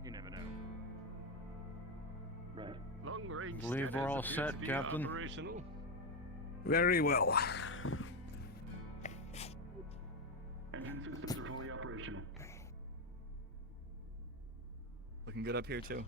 You never know. Right. Long range Believe we're all scanners appear set, to be Captain. operational. Very well. Engine systems are fully operational. Looking good up here, too.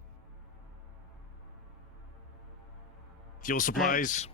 Fuel supplies.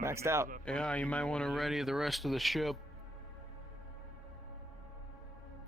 Maxed out. Yeah, you might want to ready the rest of the ship.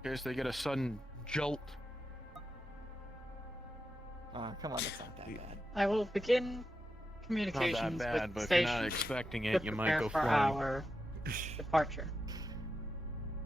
In case they get a sudden jolt. Come on, that's not that bad. I will begin Not communications that bad, with but the if you're station not expecting to it, you might prepare go for flying. our departure.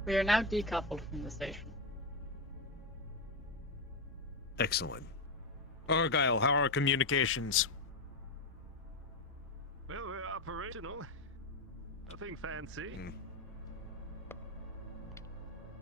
We are now decoupled from the station. Excellent. Argyle, how are our communications? Well, we're operational. Nothing fancy.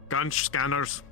Gun scanners.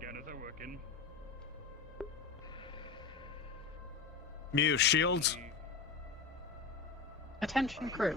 Gunners are working. Mew shields. Attention crew.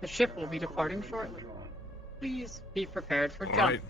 The ship will be departing shortly. Please be prepared for All jump. right.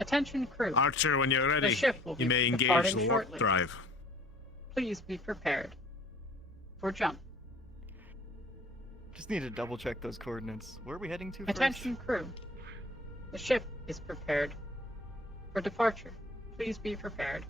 Attention crew. Archer, when you're ready, The ship will you be may engage departing the warp shortly. drive. Please be prepared for jump. Just need to double check those coordinates. Where are we heading to Attention crew. The ship is prepared for departure. Please be prepared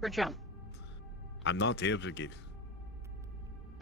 for jump. I'm not here to give.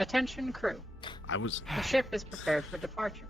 Attention crew. I was. The ship is prepared for departure.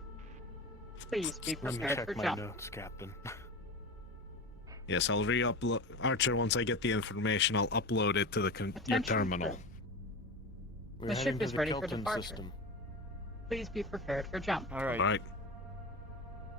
Please be Let me prepared check for my jump. notes, Captain. Yes, I'll re-upload. Archer, once I get the information, I'll upload it to the your Attention, terminal. crew. We're The heading ship to is the ready for Kelton departure. system. Please be prepared for jump. All right. All right.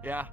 Yeah.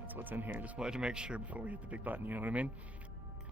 That's what's in here. Just wanted to make sure before we hit the big button, you know what I mean?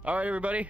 All right, everybody.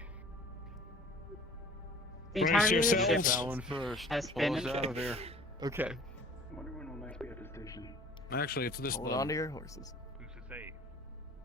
The entirety of the ship That one first. has Pull been us out of here. Okay. I wonder when we'll next be at the station. Actually, it's this Hold button. on to your horses. Who's to say?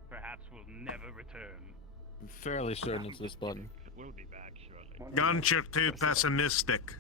Perhaps we'll never return. I'm fairly certain it's this button. We'll be back shortly. Gunch, you're too pessimistic.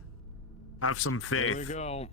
Have some Here we faith. go.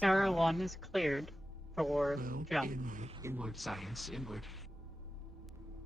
Tower 1 is cleared for jump. Inward science, inward.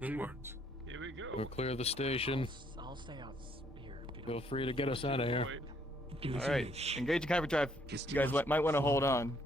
Inwards. Here we go. We'll clear the station. I'll stay out here. Feel free to get us out of here. Alright, engage hyperdrive. You guys might want to hold on.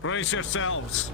Brace yourselves!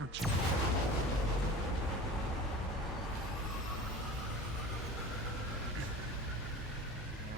There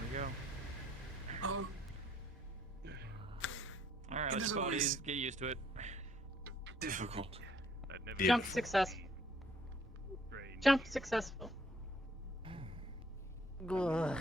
we go. Alright, let's bodies, get used to it. Difficult. Jump successful. Jump successful. What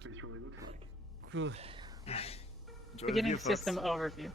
space really looks like. Beginning system overview.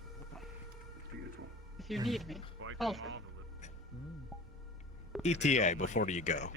It's beautiful. If you need me, call for me. ETA before you go.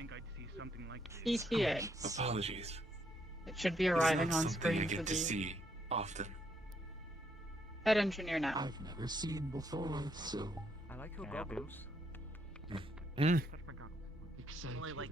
ETA. Apologies. It should be It's arriving not on something screen I for get the to see often. head engineer now. I've never seen before, so I like your goggles. Only like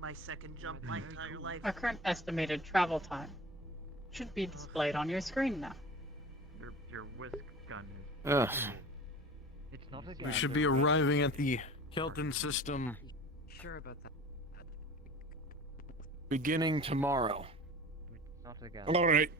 my second jump my entire life. Our current estimated travel time should be displayed on your screen now. Your whisk gun is. Ugh. It's not a We gun. should be arriving at the Kelton system Sure about that. beginning tomorrow. Not a gun. Alright.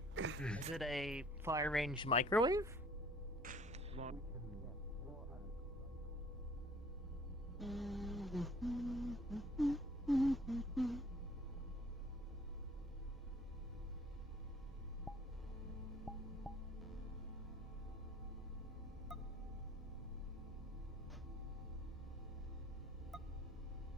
Is it a fire range microwave?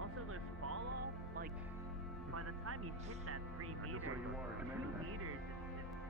Also there's fall off. Like by the time you hit that 3 meters, 2 meters,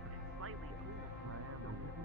it's slightly cool.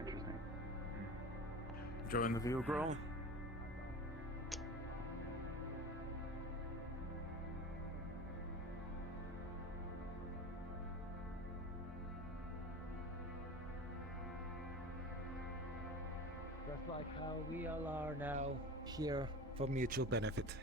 Interesting. Enjoying the view, girl? Just like how we all are now here for mutual benefit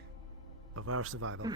of our survival.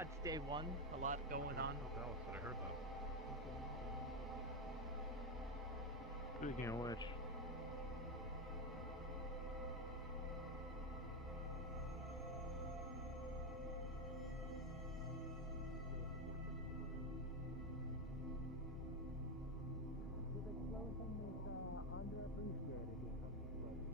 It's day one. A lot going on. Dallas, what I heard about. Speaking of which.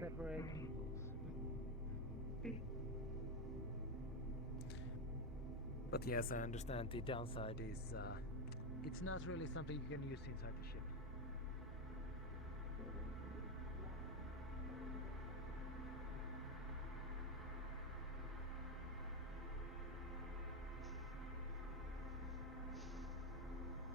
Separate but yes, I understand the downside is it's not really something you can use inside the ship.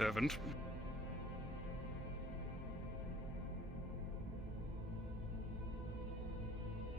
servant.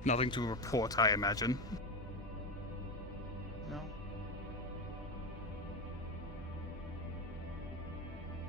Nothing to report, I imagine. No.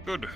Good.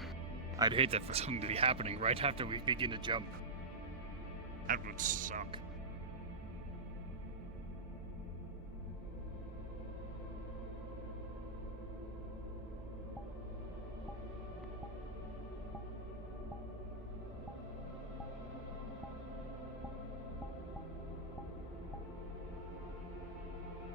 I'd hate that for something to be happening right after we begin to jump. That would suck.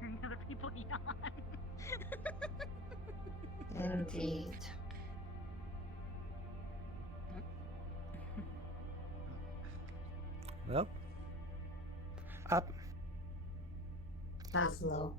Hearing other people yawn. Indeed. Well, up. Oslo.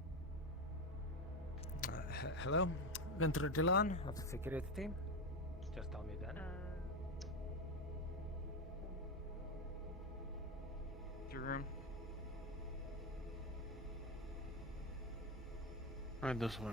Hello, Ventura Dilan of the security team. Just tell me then. Your room. Right this way.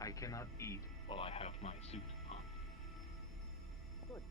I cannot eat while I have my suit on. Good.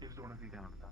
Here's the one of you down outside.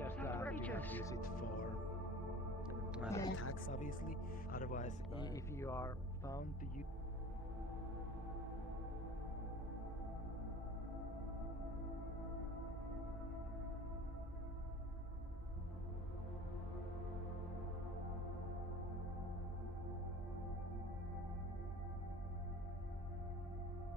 Just do not use it for attacks, obviously. Otherwise, if you are found to use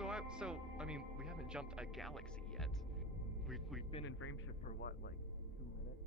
I mean, we haven't jumped a galaxy yet. We've been in frameship for what, like 2 minutes?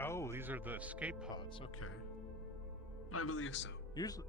Oh, these are the escape pods. Okay. I believe so. Usually.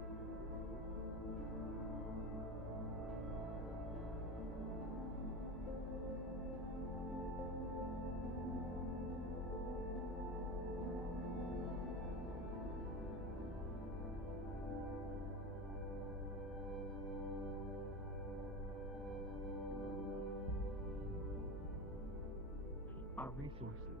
Our resources.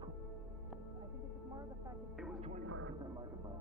I think it's more of the fact that It was 25% marketplace.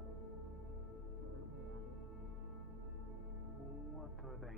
What are they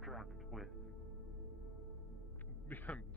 strapped with?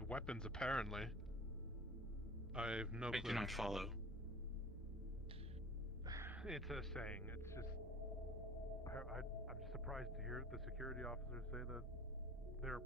Weapons, apparently. I have no clue. I do not follow. It's a saying. It's just. I'm just surprised to hear the security officers say that they're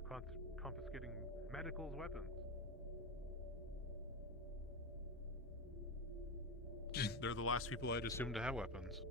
confiscating medical's weapons. They're the last people I'd assume to have weapons.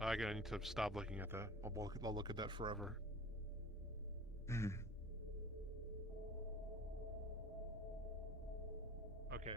I need to stop looking at that. I'll look at that forever. Okay.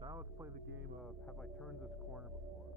Now let's play the game of have I turned this corner before?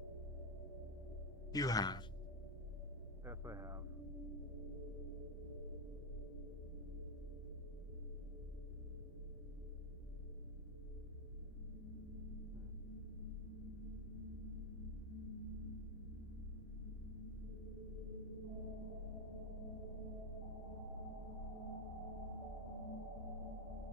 You have. Yes, I have.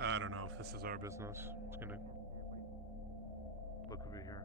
I don't know if this is our business. It's gonna look over here.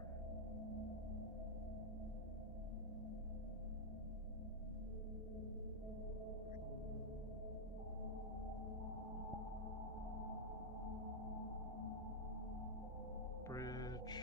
Bridge.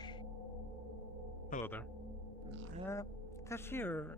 Hello there. Tashir,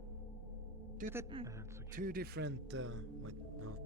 do the two different, wait, no,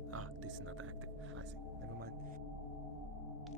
this is not active. I see, never mind.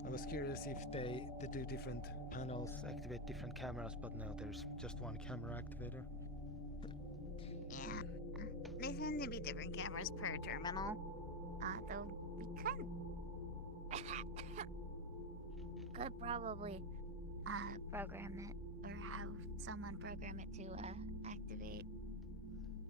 I was curious if the two different panels activate different cameras, but no, there's just one camera activator. Yeah. There seem to be different cameras per terminal. Though we could probably program it or have someone program it to activate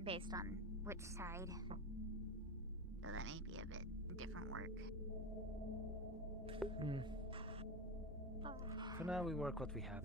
based on which side. So that may be a bit different work. For now, we work what we have.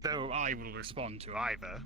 Though I will respond to either.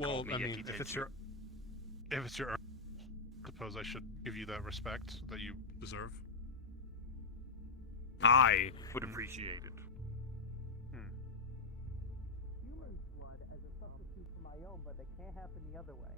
Well, Call me I mean, Yeti if it's Tenchu. your If it's your, suppose I should give you that respect that you deserve. I would appreciate it. Human blood as a substitute for my own, but it can't happen the other way.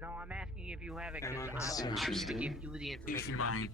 No, I'm asking if you have it Am I because I'm going to interested give you the if information. my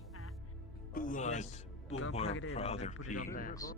blood will Go plug work it in for and other put it on there. people?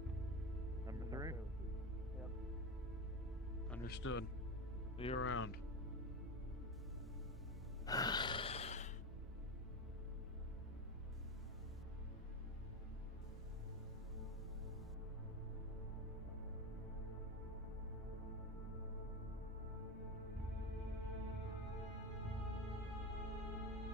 Number 3. Understood. See you around.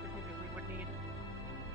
Specifically would need.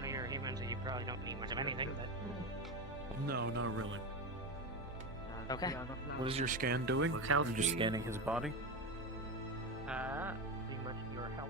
I know you're a human, so you probably don't need much of anything, but... No, not really. Okay. What is your scan doing? Look healthy. You're just scanning his body? Pretty much your health.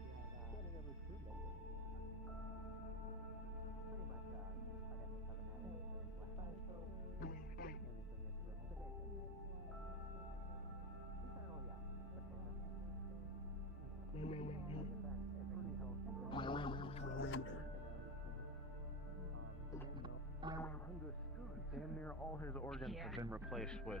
Damn near all his organs have been replaced with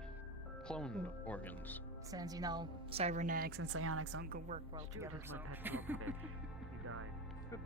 cloned organs. Since, you know, cybernetics and psionics don't go work well together, so...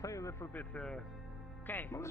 Play a little bit, Okay, well,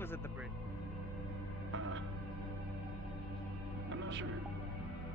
Was it the bridge? I'm not sure.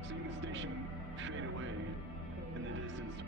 Seeing the station fade away in the distance.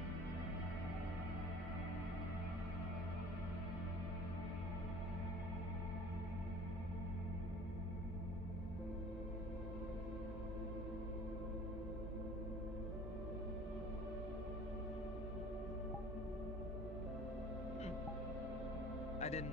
I didn't,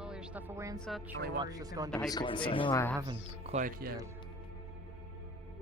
all your stuff away and such? Only or watched you this can- going to hyperspace. No, I haven't quite yet.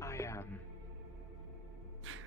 I am.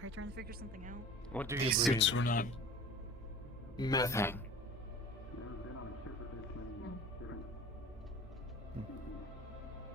Are you trying to figure something out? What do you These breathe? suits were not methane.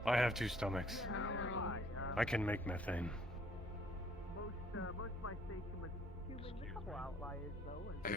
I have 2 stomachs. I can make methane. Most of my station was humans, a couple outliers though.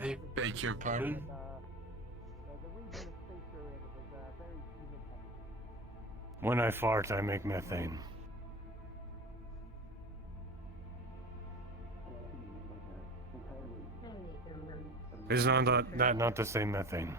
I beg your pardon? The region of space we're in was very human heavy. When I fart, I make methane. Is not that not the same methane?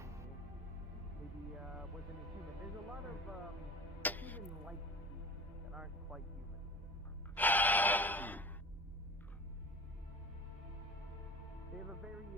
Maybe wasn't a human. There's a lot of human-like species that aren't quite human. They have a very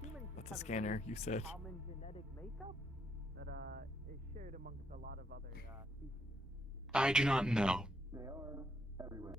humans That's a have scanner, very you said. common genetic makeup that is shared amongst a lot of other species. I do not know. They are everywhere.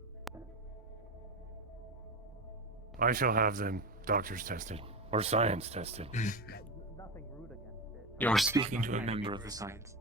I shall have them doctors tested. Or science tested. Nothing rude against it. You're speaking to a member of the science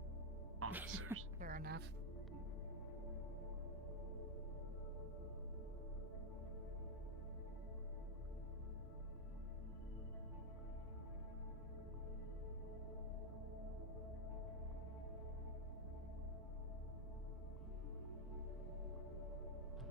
officers. Fair enough.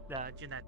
Jeanette.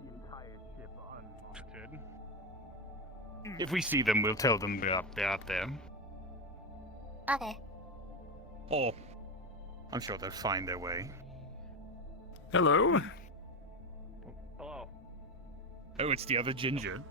The entire ship unmonitored. If we see them, we'll tell them they're up there. Okay. Or, I'm sure they'll find their way. Hello? Hello. Oh, it's the other ginger.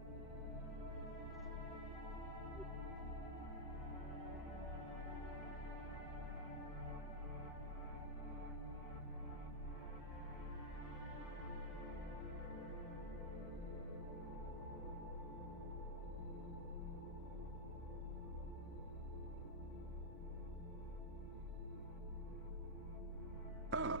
Oh.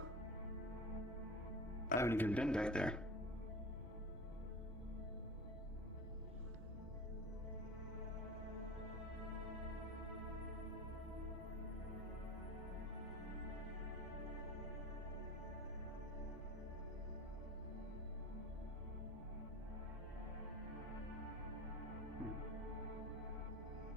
I haven't even been back there.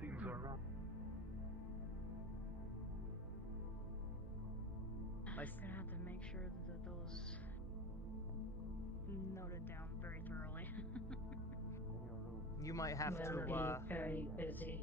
Things are wrong. I'm gonna have to make sure that those noted down very thoroughly. You might have Very, to, very busy.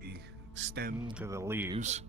The stem to the leaves.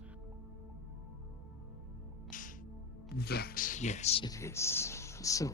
That, yes, it is. So,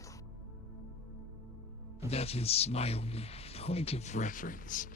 that is my only point of reference.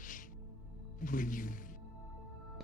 When you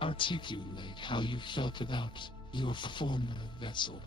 articulate how you felt about your former vessel.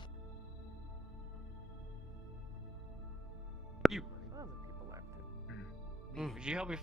You. Could you help me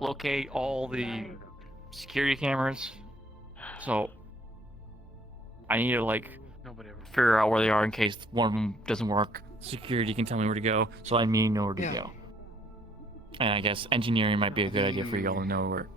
locate all the security cameras? So, I need to, figure out where they are in case one of them doesn't work. Security can tell me where to go, so I know where to go. And I guess engineering might be a good idea for y'all to know where.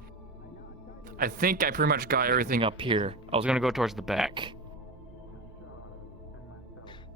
I think I pretty much got everything up here. I was gonna go towards the back.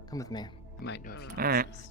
Come with me. I might know a few Alright. places.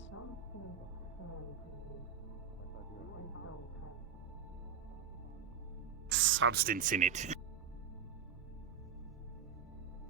Substance in it.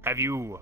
Have you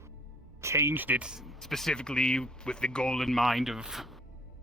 changed it specifically with the goal in mind of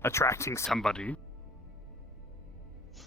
attracting somebody?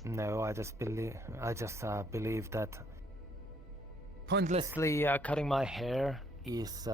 No, I just believe that pointlessly cutting my hair is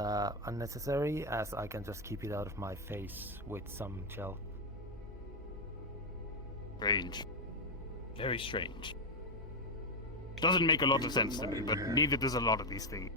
unnecessary, as I can just keep it out of my face with some gel. Strange. Very strange. Doesn't make a lot of sense to me, but neither does a lot of these things.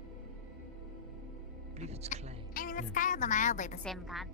I believe it's clay. I mean, it's kind of mildly the same con.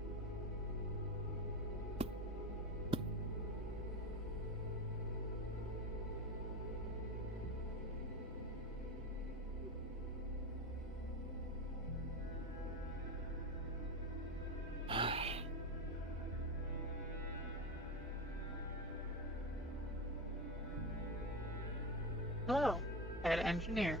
Hello, head engineer.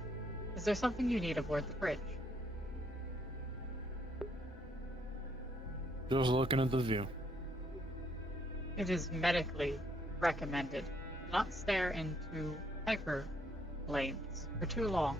Is there something you need aboard the bridge? Just looking at the view. It is medically recommended not stare into hyper lanes for too long.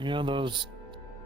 You know, those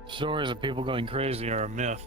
stories of people going crazy are a myth.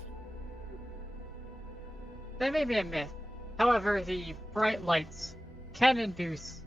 They may be a myth. However, the bright lights can induce.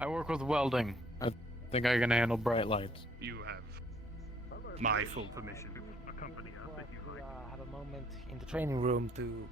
I work with welding. I think I can handle bright lights. You have my full permission to accompany us if you like. Have a moment in the training room to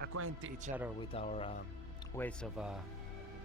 acquaint each other with our ways of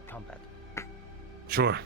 combat. Sure.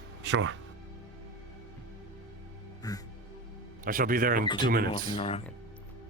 I shall be there in 2 minutes.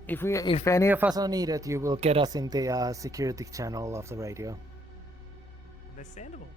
If any of us are needed, you will get us in the security channel of the radio. Understandable.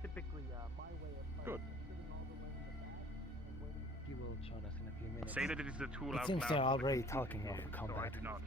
Typically, my way of Good. You will join us in a few minutes. Say that it is a tool It out seems loud they're for the already UPA, talking of so I combat. do not.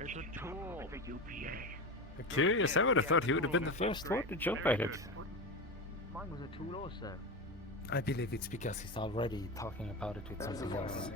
It's a tool. The UPA. Curious, I would have thought he would have been the first one to jump at it. Mine was a tool also. I believe it's because he's already talking about it with something else.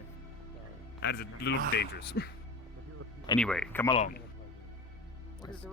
That is a little dangerous. Anyway, come along.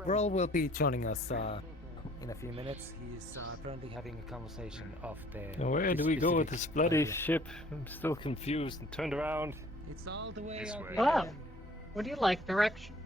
Roll will be joining us in a few minutes. He's currently having a conversation of the. Now where do we go with this specific bloody idea. ship? I'm still confused and turned around. It's all the way This out way. there. Well, would you like directions?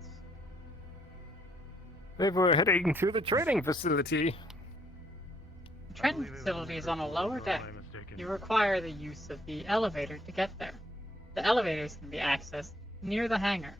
We were heading to the training facility. The training facility is on a lower deck. You require the use of the elevator to get there. The elevators can be accessed near the hangar.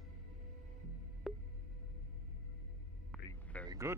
Very good.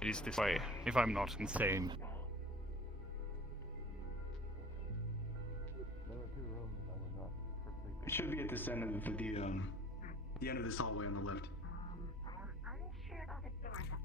It is this way, if I'm not insane. It should be at this end of the end of this hallway on the left.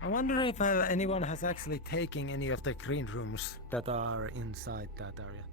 I wonder if anyone has actually taken any of the green rooms that are inside that area.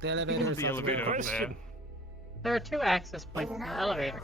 The elevator is The also elevator up there. There are 2 access points in the elevator.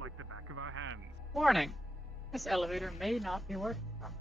Like the back of our hands. Warning! This elevator may not be working properly.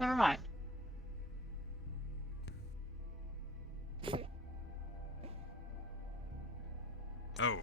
Never mind. Oh.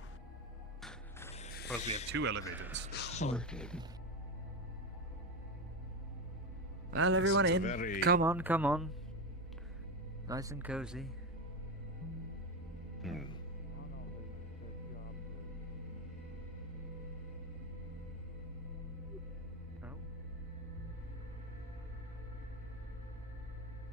Suppose we have 2 elevators. Well, everyone This is in. a very- Come on, come on. Nice and cozy.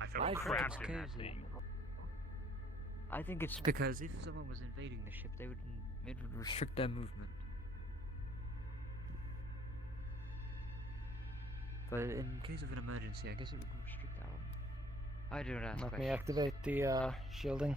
I felt I think cramped it's in that cozy. thing. I think it's because if someone was invading the ship, it would restrict their movement. But in case of an emergency, I guess it would restrict our. I don't ask Let me questions. activate the shielding.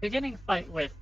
Beginning fight with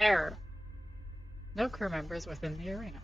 error. No crew members within the arena.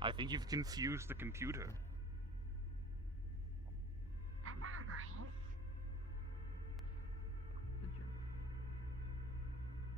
I think you've confused the computer.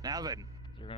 Now then, You're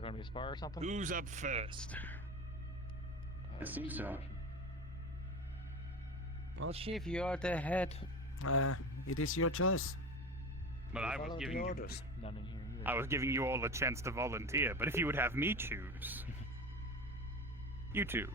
gonna be a spar or something? who's up first? It seems so. Well, Chief, you are the head. It is your choice. But I was Follow giving the you. orders. None in here either. I was giving you all a chance to volunteer, but if you would have me choose. You two.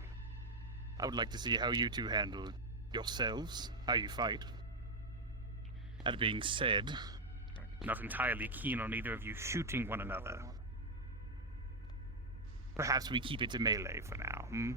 I would like to see how you two handle yourselves, how you fight. That being said, not entirely keen on either of you shooting one another. Perhaps we keep it to melee for now, hmm?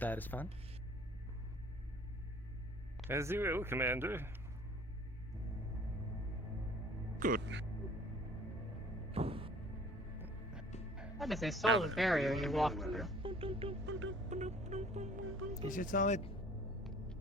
That is fine. As you will, Commander. Good. That is a solid barrier you walked through. Is it solid?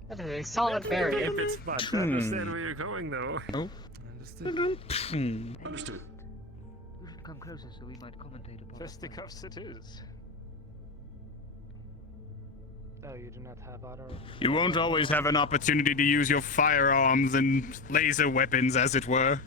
That is a solid barrier. If it's but I understand where you're going, though. Oh. Understood. Understood. We should come closer so we might commentate upon it. Fisticuffs it is. Oh, you do not have other... You won't always have an opportunity to use your firearms and laser weapons, as it were.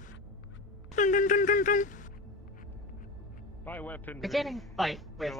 Dun, dun, dun, dun, dun. My weapon. Beginning fight with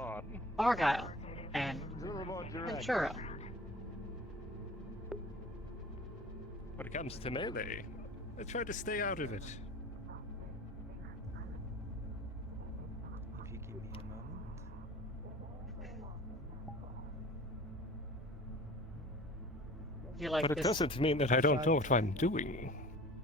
Argyle and Ventura. When it comes to melee, I try to stay out of it. If you give me a moment. Would you like But it this? doesn't mean that I don't know what I'm doing.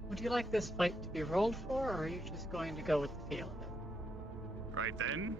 Would you like this fight to be rolled for, or are you just going to go with the feel of it? Right then.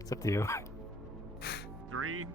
It's up to you. 3,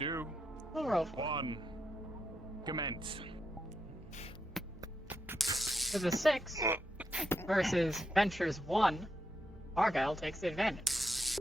2, We'll roll for 1. Commence. For the 6 versus Venture's 1, Argyle takes the advantage.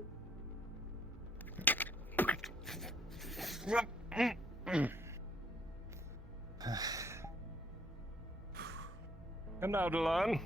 And now, Delon.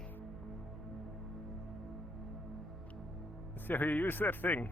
Let's see how you use that thing.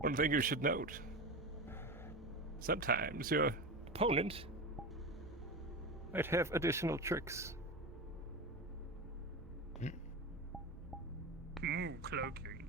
One thing you should note. Sometimes your opponent might have additional tricks. Cloaking.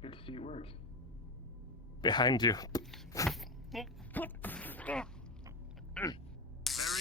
Good to see it works. Behind you. Very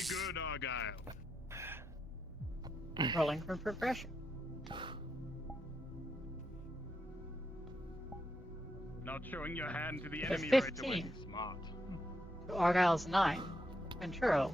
good, Argyle. Rolling for progression. Not showing your hand to the The enemy right 15. away. Smart. To Argyle's 9, Venturo.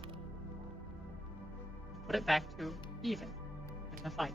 Put it back to even in the fight.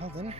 Well then.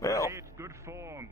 Well, Good form.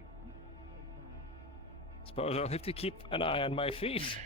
suppose I'll have to keep an eye on my feet.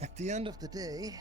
At the end of the day,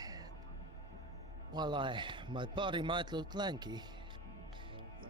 while my body might look lanky,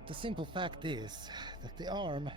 the simple fact is that the arm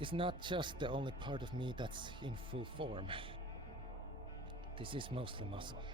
is not just the only part of me that's in full form. This is mostly muscle.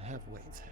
I have weight.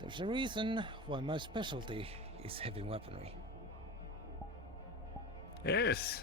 There's a reason why my specialty is heavy weaponry. Yes.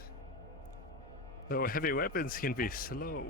Though heavy weapons can be slow.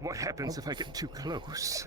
What happens if I get too close?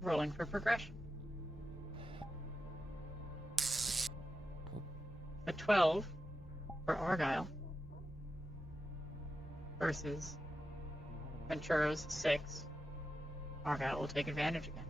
Rolling for progression. A 12 for Argyle versus Venturo's 6. Argyle will take advantage again.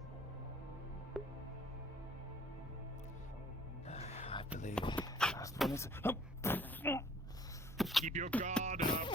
I believe last one is... Keep your guard up.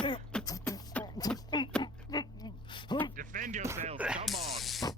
Defend yourself. Come on.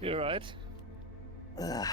You alright? It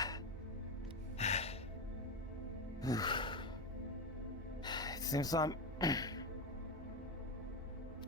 seems I'm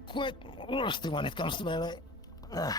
quite rusty when it comes to melee. I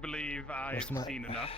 believe I've seen enough.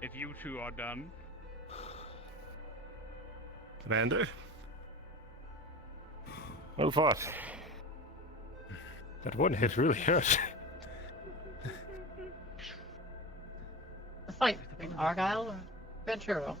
If you two are done. Commander? Well fought. That one hit really hurt. fight between Argyle and Venturo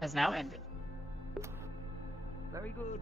has now ended. Very good.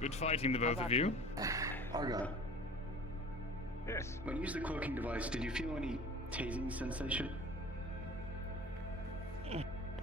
Good fighting, the both of you. Argyle, Yes. when you used the cloaking device, did you feel any tasing sensation?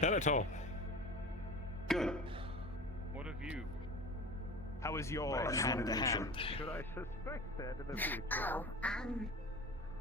Not at all. Good. What of you? How is your Right, I just wanted to make hand? sure. Should I suspect that in the future? Oh,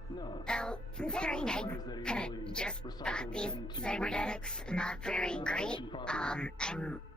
No. well, considering I kind of just got these cybernetics not very great, I'm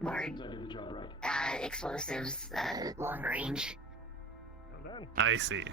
more, I did the job right. explosives, long range. Well done. I see.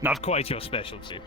Not quite your specialty.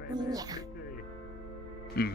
Excuse me. Yeah. Hmm.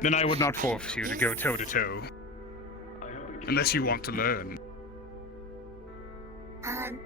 Then I would not force you to go toe to toe, unless you want to learn.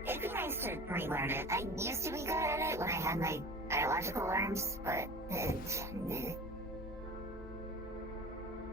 It'd be nice to relearn it. I used to be good at it when I had my biological arms, but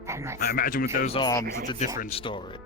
I'm not. I imagine with those arms, it's a different story.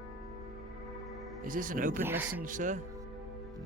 Is this an open lesson, sir?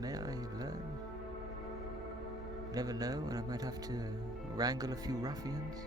May I learn? Never know, and I might have to wrangle a few ruffians.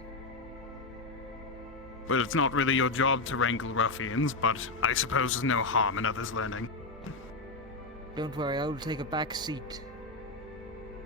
Well, it's not really your job to wrangle ruffians, but I suppose there's no harm in others learning. Don't worry, I will take a back seat.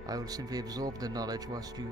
I will simply absorb the knowledge whilst you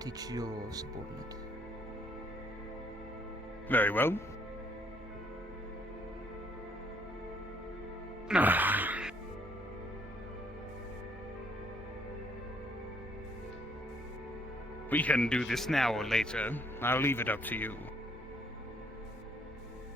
teach your subordinate. Very well. We can do this now or later. I'll leave it up to you.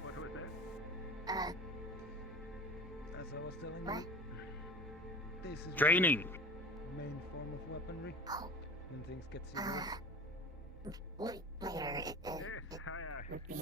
What was that? Uh, As I was telling you, this is Training. the main form of weaponry. When things get serious. Later, it would be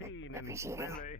Keen and appreciated. melee.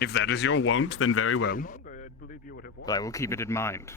If that is your wont, then very well. Longer, I believe you would have But I will keep it in mind.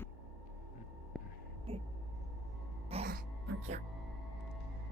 Thank you.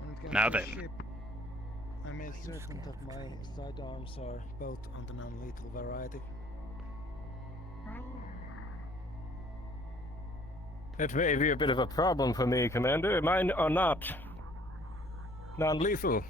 When it comes Now to then. ship, I made certain that my sidearms are both on the non-lethal variety. That may be a bit of a problem for me, Commander. Mine are not non-lethal.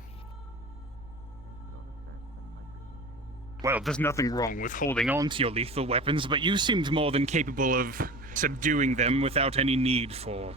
Well, there's nothing wrong with holding on to your lethal weapons, but you seemed more than capable of subduing them without any need for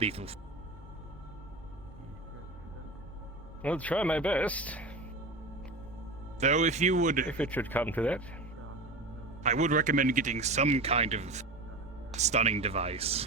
lethal. I'll try my best. Though if you would... If it should come to that. I would recommend getting some kind of stunning device.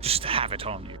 Just to have it on you.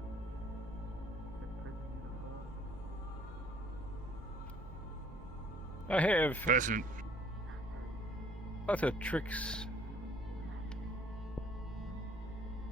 I have Person. other tricks.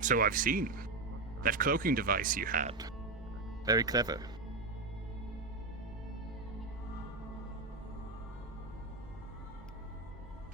So I've seen. That cloaking device you had. Very clever.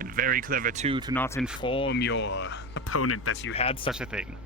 And very clever too to not inform your opponent that you had such a thing.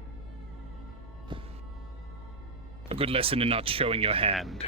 A good lesson in not showing your hand.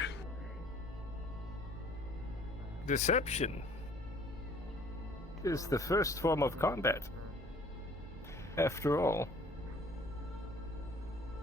Deception is the first form of combat. After all,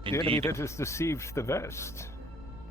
the enemy Indeed. that is deceived the best,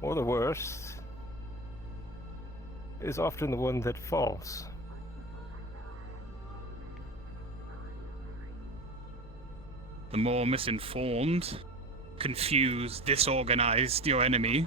or the worst, is often the one that falls. The more misinformed, confused, disorganized your enemy,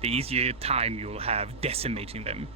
the easier time you'll have decimating them.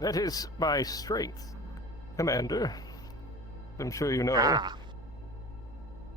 That is my strength, Commander. I'm sure you know. Ah.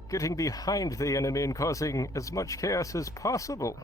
Getting behind the enemy and causing as much chaos as possible.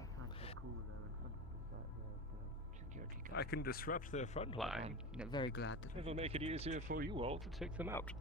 I can disrupt their front line. I'm very glad that It'll make it easier for you all to take them out.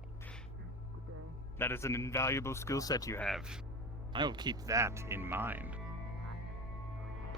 That is an invaluable skill set you have. I will keep that in mind.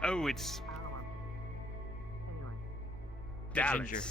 Oh, it's... Dallas. Ginger.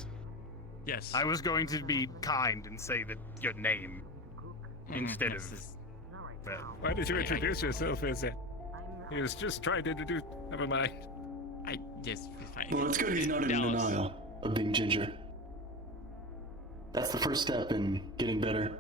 Yes. I was going to be kind and say that your name instead yes, of... this- Well, Why did you yeah, introduce yourself as a... He was just trying to introduce... Never mind. Yes, it's fine. Well, it's good he's not in Dallas. denial of being ginger. That's the first step in getting better.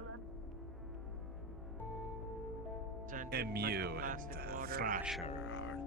Then MU and plastic water. Thrasher are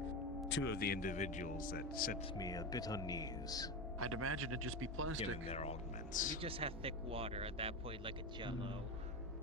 two of the individuals that set me a bit on ease, I'd imagine it'd just be plastic. given their augments. You just have thick water at that point, like a jello.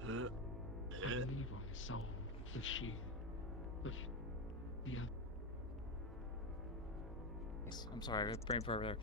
I believe I saw the sheep. Yeah. I'm sorry, brain fart over there.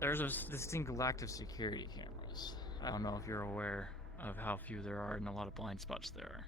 There's a distinct lack of security cameras. I don't know if you're aware of how few there are and a lot of blind spots there are.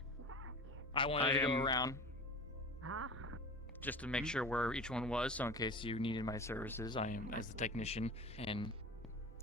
I wanted to go around just to make sure where each one was, so in case you needed my services, I am as the technician, and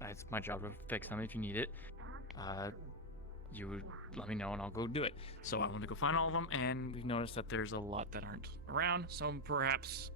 it's my job to fix them if you need it. You would let me know and I'll go do it. So I want to go find all of them, and we've noticed that there's a lot that aren't around, so perhaps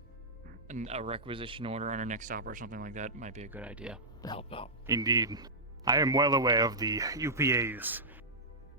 a requisition order on our next stop or something like that might be a good idea to help out. Indeed. I am well aware of the UPA's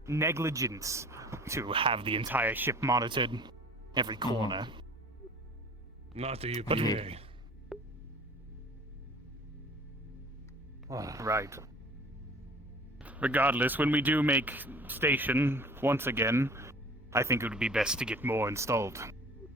negligence to have the entire ship monitored, every corner. Not the But- UPA. Right. Regardless, when we do make station once again, I think it would be best to get more installed.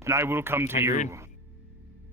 And I will come to Agreed. you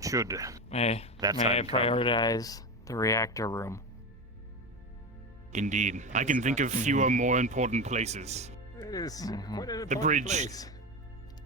should May that I time come. prioritize the reactor room? Indeed. I can think of fewer more important places. It is quite an The important bridge. place.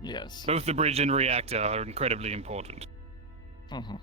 Yes. Both the bridge and reactor are incredibly important. Something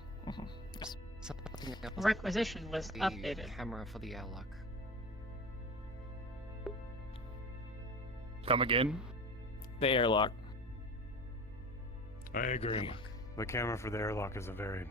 else. Requisition list The updated. camera for the airlock. Come again? The airlock. I agree. The camera for the airlock is a very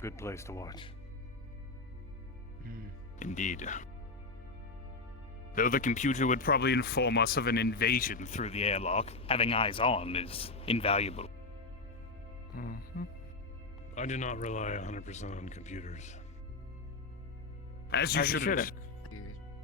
good place to watch. Indeed. Though the computer would probably inform us of an invasion through the airlock, having eyes on is invaluable. I do not rely 100% on computers. As you shouldn't.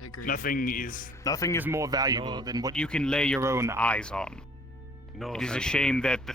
Agreed. Nothing is more valuable than what you can lay your own eyes on. No, it is a shame that the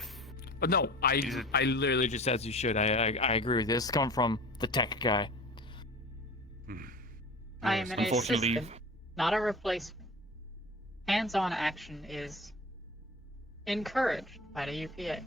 No, I literally just said you should. I agree with this. It's coming from the tech guy. I am an Unfortunately- assistant, not a replacement. Hands-on action is encouraged by the UPA.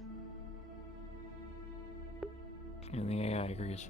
And the AI agrees.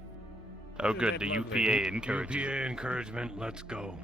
Oh good, the UPA encourages. UPA encouragement, let's go.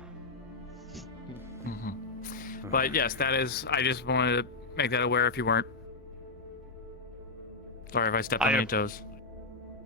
But yes, that is. I just wanted to make that aware if you weren't. Sorry if I stepped on any toes.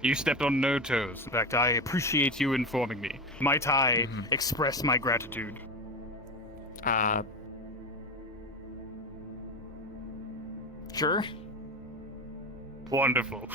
You stepped on no toes. In fact, I appreciate you informing me. Might I express my gratitude? Sure. Wonderful.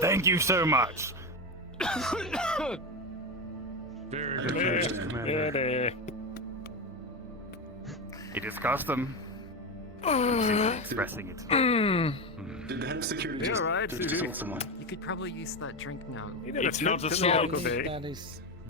Thank you so much. Very good choice, Commander. It is custom. I'm simply expressing it. Did the head of security Yeah, just, right, just dude. assault someone? You could probably use that drink now. It's not a local bay.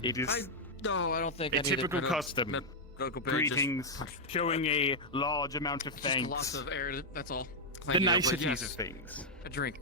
It is No, I don't think a typical custom. Local bay, Greetings, showing a large amount of Just thanks. lots of air. That's all. The Clanking up, but niceties yes, of things. A drink.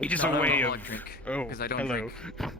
It is Not a an way of. alcoholic drink, Oh, 'cause I don't hello. drink.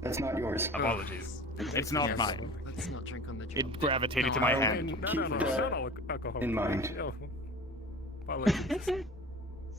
That's not yours. Apologies. It's not Yes. mine. Let's not drink on the job. It gravitated No, to my I- hand. No, Keep it's that not alcohol. in mind. Oh. Apologies.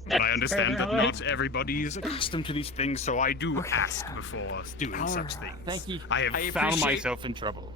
But I understand that not everybody is accustomed to these things, so I do ask before doing such things. Thank you. I have I found appreciate- myself in trouble.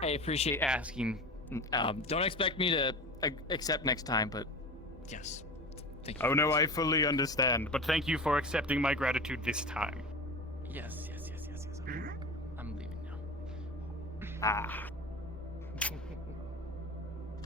I appreciate asking. Don't expect me to accept next time, but yes. Thank you. Oh no, I fully understand, but thank you for accepting my gratitude this time. Yes. I'm leaving now. Ah.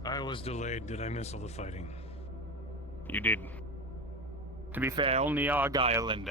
I was delayed. Did I miss all the fighting? You did. To be fair, only Argyle and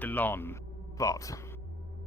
Delon fought.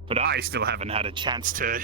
But I still haven't had a chance to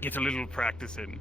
get a little practice in.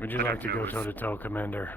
Would you I like to don't go know toe to toe, Commander?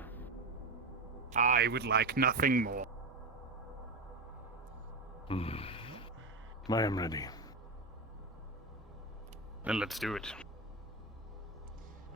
I would like nothing more. I am ready. Then let's do it.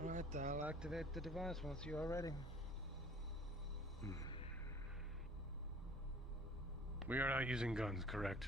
Alright, I'll activate the device once you are ready. We are not using guns, correct?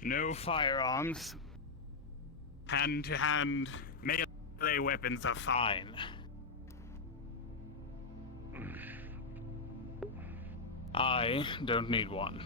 No firearms. Hand-to-hand melee weapons are fine. I don't need one.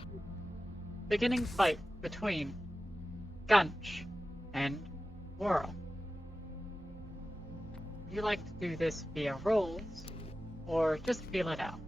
Beginning fight between Gunch and Whirl. Would you like to do this via rolls, or just feel it out?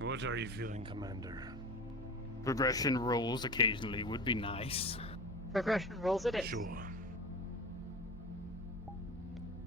What are you feeling, Commander? Progression rolls occasionally would be nice. Progression rolls it is. Sure.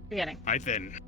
Beginning. I then.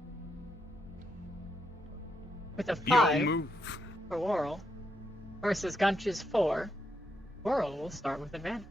With a Your 5 move. for Whirl versus Gunch's 4, Whirl will start with advantage.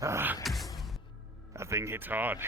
That thing hits hard.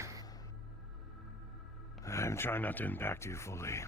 I'm trying not to impact you fully.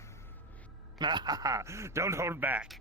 Don't hold back.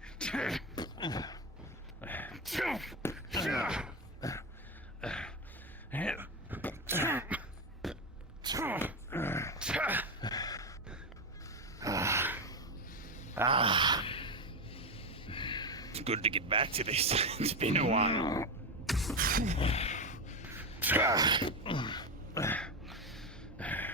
It's good to get back to this. It's been a while.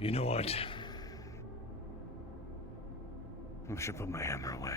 You know what? I should put my hammer away.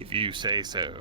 If you say so.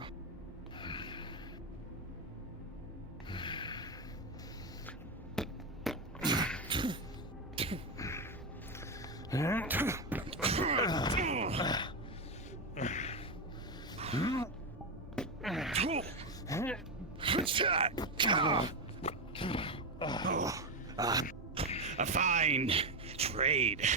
A fine trade.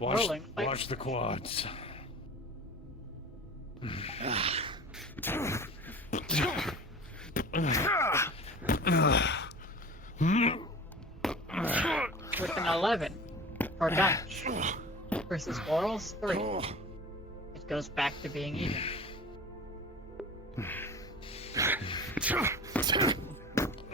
Watch the quads. With an 11 for Gunch versus Whirl's 3, it goes back to being even.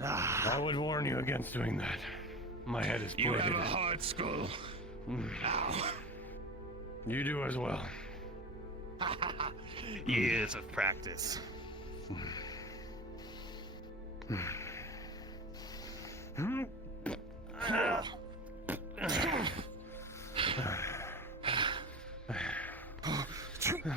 I would warn you against doing that. My head is You plated. have a hard skull. You do as well. Years of practice.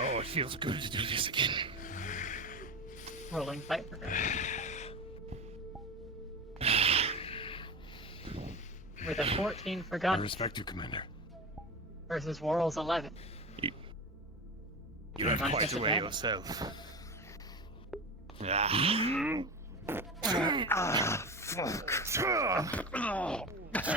Oh, it feels good to do this again. Rolling fight progression. With a 14 for I Gunch respect you, Commander. versus Whirl's 11. You have Gunch quite a way disadvantage. yourself.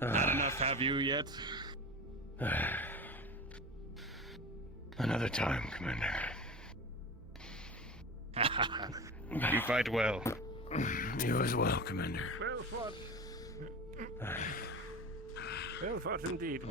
Not enough, have you yet? Another time, Commander. You fight well. You as well, Commander. Well fought. Well fought indeed.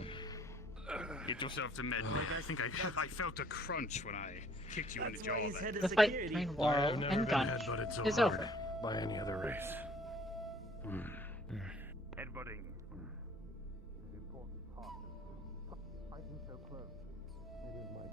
Get yourself to med. I think I felt a crunch when I kicked you in the jaw. The fight between Whirl and Gunch is over. By any other race. Headbutting. Fighting so close. It is my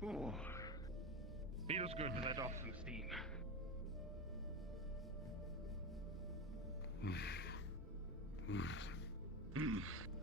turn. Ooh. Feels good to let off some steam.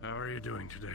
How are you doing today?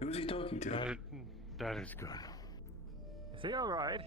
Who's he talking to? That is good. Is he alright?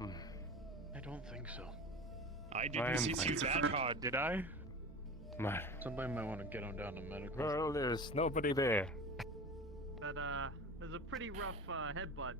I don't think so. I didn't see you that hard, did I? My. Somebody might want to get him down to medical. Well, there's nobody there. But, there's a pretty rough, headbutt.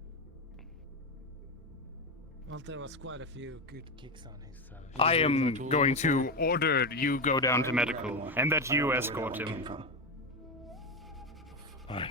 Well, there was quite a few good kicks on his. I am going to order you go down to medical, and that you escort him. Fine.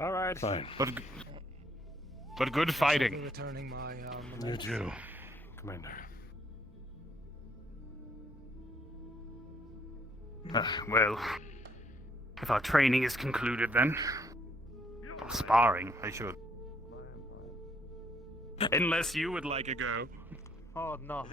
Alright. Fine. But good fighting. Returning my You too, Commander. Well, if our training is concluded then. Or sparring, I should. Unless you would like a go. Oh no,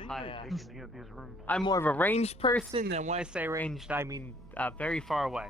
I'm more of a ranged person, and when I say ranged, I mean very far away.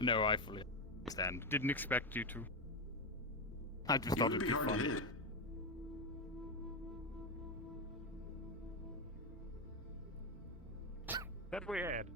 No, I fully understand. Didn't expect you to. I just thought it'd be fun. That we had.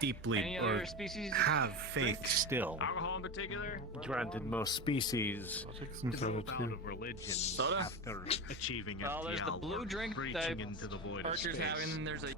Deeply Any or other species? have faith still. Alcohol in particular? Granted, most species develop out of religion Soda? after achieving Well, there's the blue drink that reaching into the void of Archer's space. having, and there's a...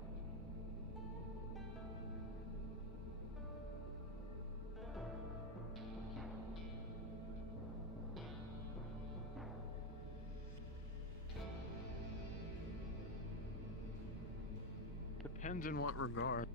Depends in what regard.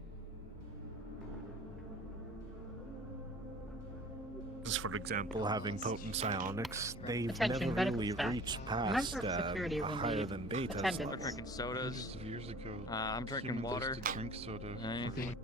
For example, having potent psionics, they've Attention, never medical really staff. reached A member past of security a will higher need than betas. attendance. like drinking sodas. Years ago. I'm drinking humans water. used to drink soda. Anything?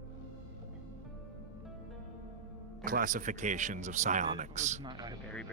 classifications of psionics. Berry.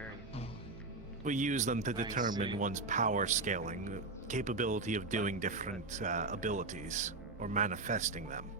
We use them to determine one's power scaling, capability of doing different abilities, or manifesting them.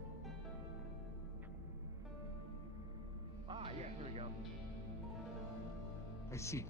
Ah, yeah, here we go. I see.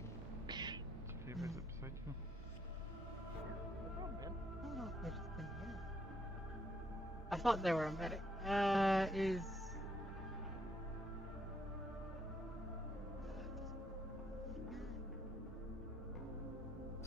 I thought they were a medic. Is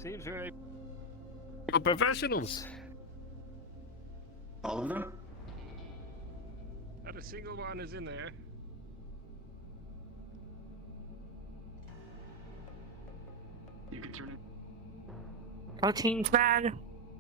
Seems very professionals. All of them? Not a single one is in there. You could turn it. Protein's bad.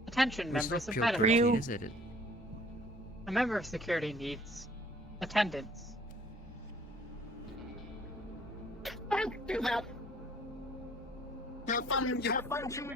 attention, It's members not of pure medical. protein, is it? A member of security needs attendance. Do that. Have fun. You have fun too.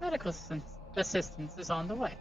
Medical assistance is on the way.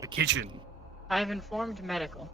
The kitchen. I have informed medical.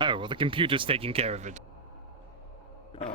Oh, well, the computer's taking care of it. Oh.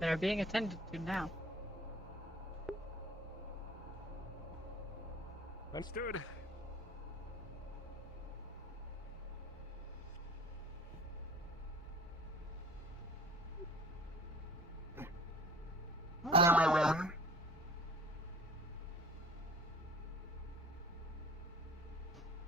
They are being attended to now. Understood.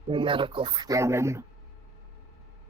Medical scanning.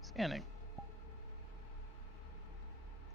Scanning.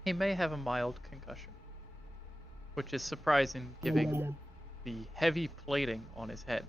He may have a mild concussion, which is surprising given the heavy plating on his head.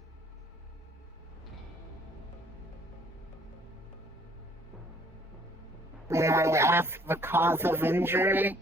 May I ask the cause of injury?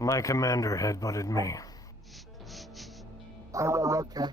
My commander headbutted me. Oh, okay.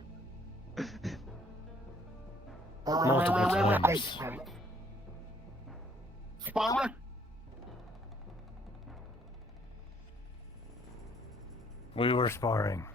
Multiple times. Spawner? We were sparring.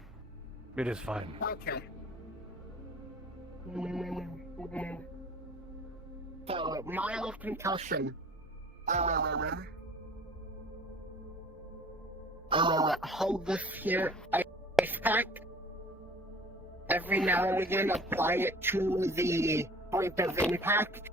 It is fine. Okay. So, mild concussion. Hold this here ice pack. Every now and again, apply it to the point of impact.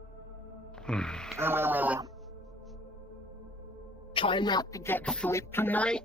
Try not to get sleep tonight.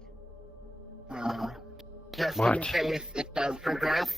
Just in case it does progress.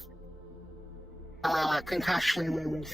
Concussions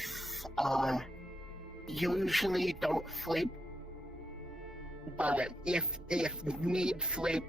usually don't sleep, but if you need sleep,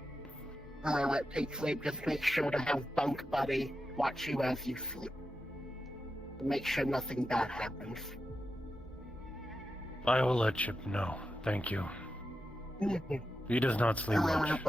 take sleep. Just make sure to have bunk buddy watch you as you sleep. Make sure nothing bad happens. I will let Chip know. Thank you. He does not sleep much.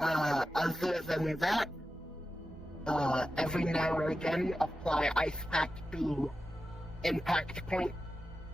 Other than that, every now and again, apply ice pack to impact point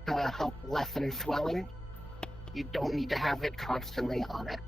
to help lessen swelling. You don't need to have it constantly on it.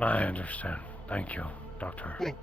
I understand. Thank you, Doctor.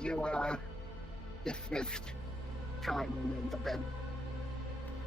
You are dismissed. Try and move the bed.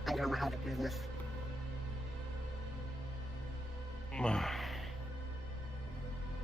I don't know how to do this.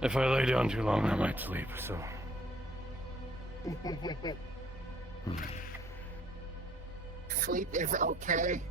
If I lay down too long, I might sleep, so... Sleep is okay,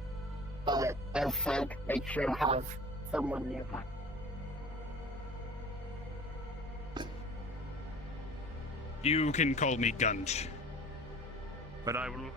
but as said, make sure to have someone nearby. You can call me Gunch. But I will...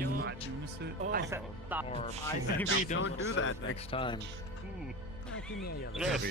I said stop. I said maybe don't do that next time. Yes.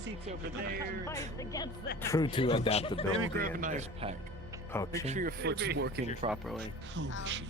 Seats over there. True to Maybe adaptability. grab an ice pack. Make Poaching. sure your foot's working properly.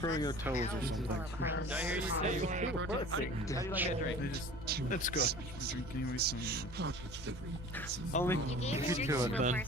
Curl your toes or something. Did I hear you say you wanted protein? How do you like that drink? That's good. Drinking with some I'll make you do it then.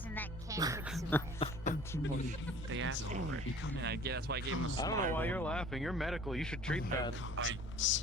They asked for it. And I guess that's why I gave him a I smile. don't know why you're laughing. You're medical. You should treat that.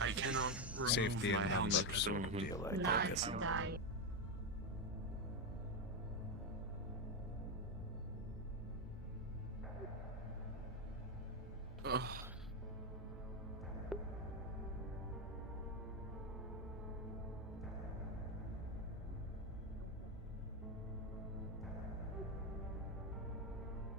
I cannot remove Safety my and helmet, health, so Ugh.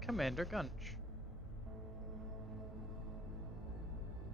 Commander Gunch.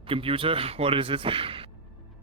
Computer, what is it?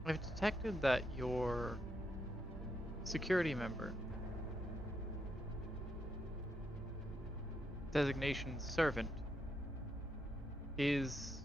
I've detected that your security member, designation servant, is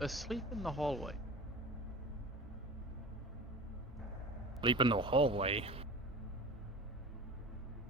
asleep in the hallway. Sleep in the hallway?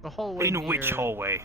The hallway In near, which hallway?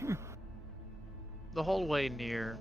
The hallway near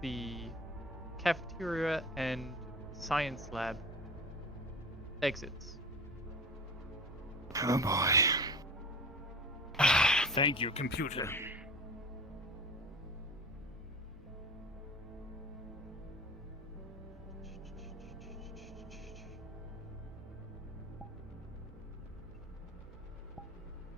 the cafeteria and science lab exits. Oh boy. Thank you, computer.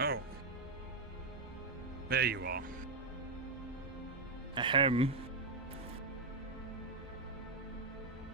Oh. There you are. Ahem.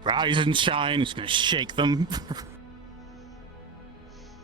Rise and shine. It's gonna shake them.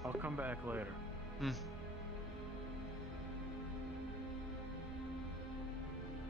I'll come back later.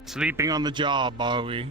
Sleeping on the job, are we?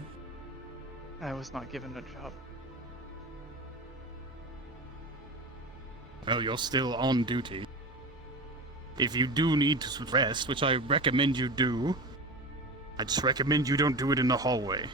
I was not given a job. Well, you're still on duty. If you do need to rest, which I recommend you do, I just recommend you don't do it in the hallway.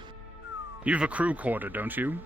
You have a crew quarter, don't you?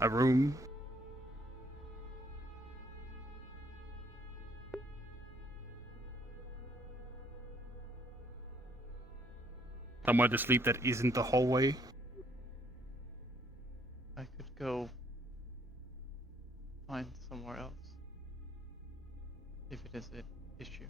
A room? Somewhere to sleep that isn't the hallway? I could go find somewhere else. If it is an issue.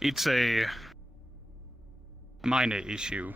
It's a minor issue.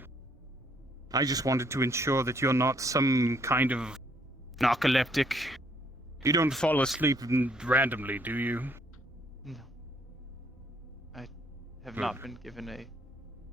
I just wanted to ensure that you're not some kind of narcoleptic. You don't fall asleep randomly, do you? No. I have not been given a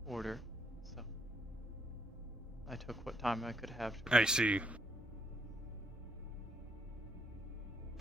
order, so I took what time I could have to. I see.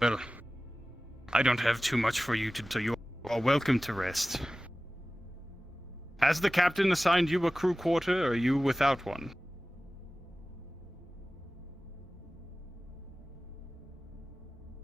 Well, I don't have too much for you to do. You are welcome to rest. Has the captain assigned you a crew quarter, or are you without one?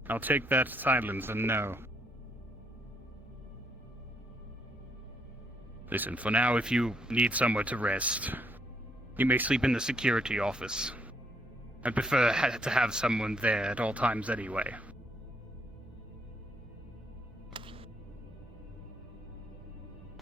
I'll take that silence and no. Listen, for now, if you need somewhere to rest, you may sleep in the security office. I'd prefer to have someone there at all times anyway.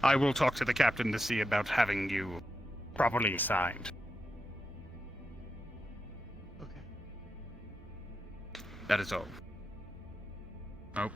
I will talk to the captain to see about having you properly assigned. Okay. That is all. Oh.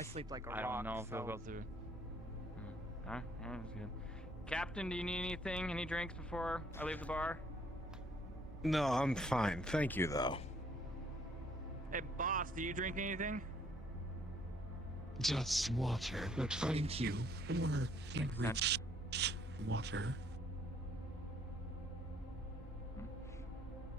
I sleep like a I rock. don't know if he'll so- go through. Alright, that's good. Captain, do you need anything? Any drinks before I leave the bar? No, I'm fine. Thank you, though. Hey, boss, do you drink anything? Just water, but thank you for enriched water.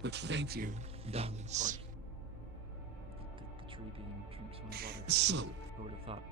But thank you, Dallas. The tree didn't drink some water. So, Who would have thought?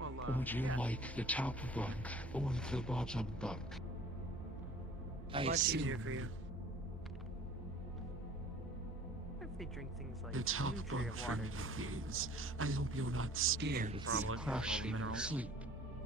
Well, would you like the top bunk or the bottom bunk? I What's easier assume for you? If they drink things like the top bunk nutrient for water. me, please. I hope you're not scared of Probably. being crushed in your Minerals. sleep.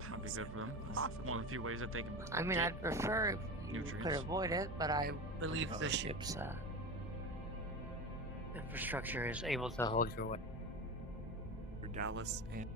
That'd be good for them. It's one of the few ways that they can. I mean, get I'd prefer if you nutrients. could avoid it, but I believe the ship's infrastructure is able to hold your weight. For Dallas and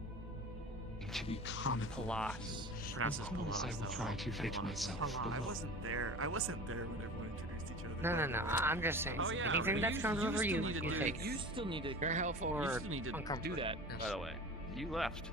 To be comical. Palas. pronounce Of this course I Palas, will though. try to fit Hold on. myself Hold on, I below. wasn't there. I wasn't there when everyone introduced each other. No, I'm just saying. Oh yeah, Anything that comes over you, you take. You still need to. Your health You or still need to do uncomfort. that. By the way, you left.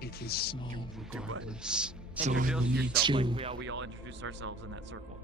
It is small regardless. So I will Introduce need yourself to like we all introduced ourselves in that circle.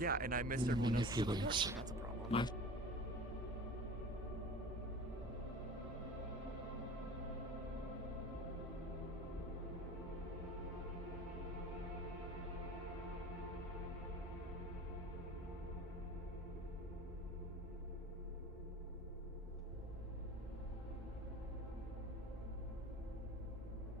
Yeah, and I missed everyone. manipulate That's a problem. my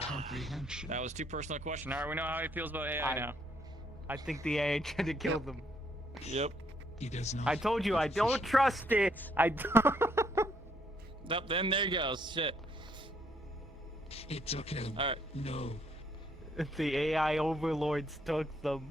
comprehension. That was too personal a question. All right, we know how he feels about AI now. I think the AI tried to kill them. Yep. He does not. I told you I don't trust it. I don't. Nope, then there he goes. Shit. It took him. All right. No. The AI overlords took them.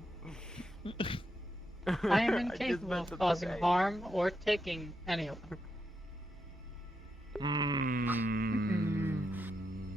I am I just incapable meant of to causing say. harm or taking any of them.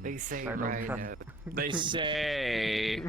They say I don't right. trust- They say.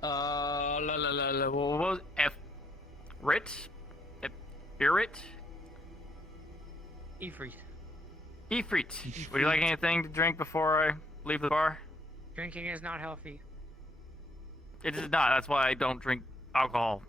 What was Rit? Ifrit? Ifrit. Ifrit. Would you like anything to drink before I leave the bar? Drinking is not healthy. It is not. That's why I don't drink alcohol.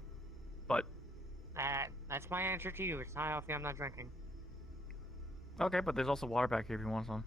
But That's my answer to you. It's not healthy. I'm not drinking. okay, but there's also water back here if you want some.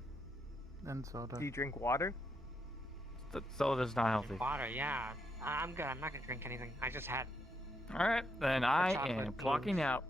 And soda. Do you drink water? Soda's not healthy. Water, yeah. I'm good. I'm not gonna drink anything. I just had. All right, then I chocolate am blues. clocking out.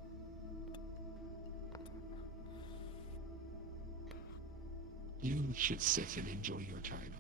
You should sit and enjoy your time.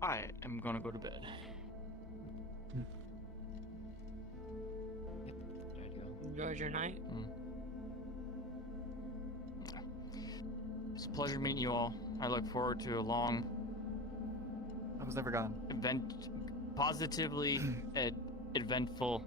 I am gonna go to bed. Enjoyed your night. It's a pleasure meeting you all. I look forward to a long, I was never gone. positively eventful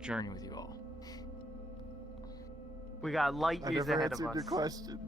journey with you all. We got light I years never ahead of answered us. your question.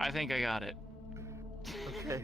I think I got it. Okay.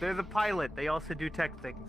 There's a pilot. They also do tech things.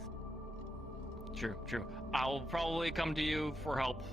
True. I'll probably come to you for help.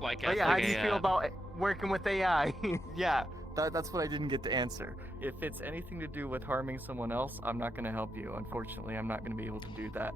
Like, Oh as yeah, like how do you a, feel about working with AI? Yeah, that's what I didn't get to answer. If it's anything to do with harming someone else, I'm not going to help you. Unfortunately, I'm not going to be able to do that.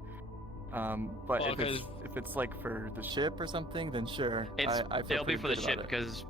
But Well, if it's like for the ship or something, then sure. I feel it'll be pretty for the good ship about it. because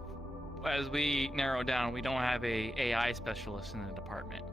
as we narrow down, we don't have a AI specialist in the department.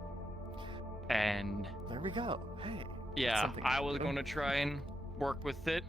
And there we go. Hey. yeah, something I to was do. going to try and work with it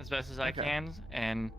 as best as I Okay. can, and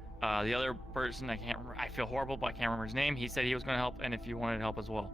The other person, I can't remember, I feel horrible, but I can't remember his name. He said he was going to help, and if you wanted help as well.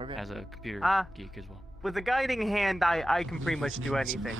Okay. As a computer geek as well. With a guiding hand, I can pretty much do anything.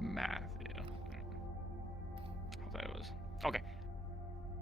Math, yeah. I thought it was. Okay.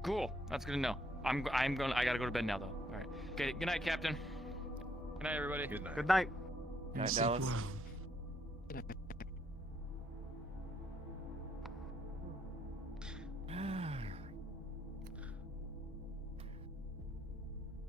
Cool. That's good to know. I gotta go to bed now, though. All right. Okay. Good night, Captain. Good night, everybody. Good night. Good night. Good night, Dallas.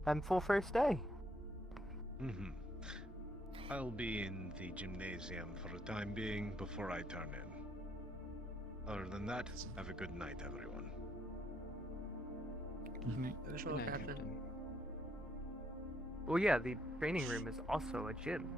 Eventful first day. I'll be in the gymnasium for the time being before I turn in. Other than that, have a good night, everyone. Visual Captain. Oh yeah, the training room is also a gym.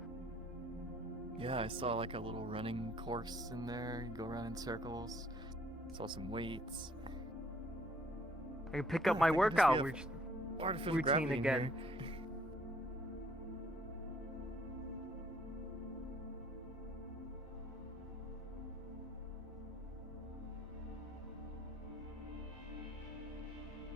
Yeah, I saw like a little running course in there. You go around in circles. Saw some weights. I can pick up my workout artificial routine gravity in again. here.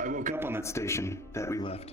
I woke up on that station that we left.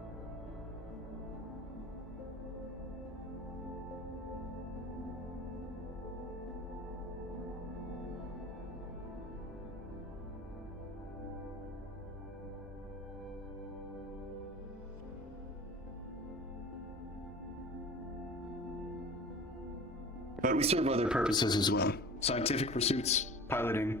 But we serve other purposes as well. Scientific pursuits, piloting,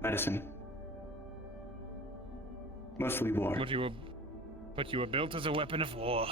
medicine. Mostly war. But you were built as a weapon of war.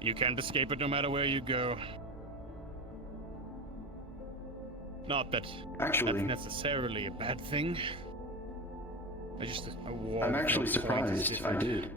You can't escape it no matter where you go. Not that Actually, that's necessarily a bad thing. It's just a war. I'm actually with no point is surprised I different. did.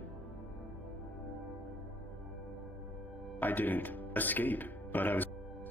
I didn't escape, but I was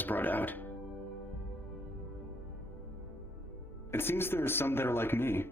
brought out. It seems there are some that are like me,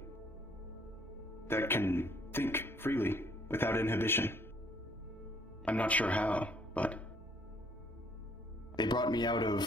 that can think freely without inhibition. I'm not sure how, but they brought me out of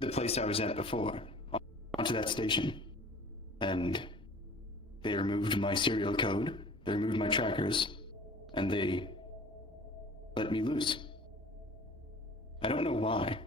the place I was at before, onto that station, and they removed my serial code, they removed my trackers, and they let me loose. I don't know why.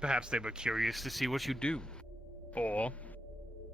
Perhaps they were curious to see what you do. Or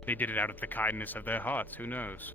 they did it out of the kindness of their hearts, who knows?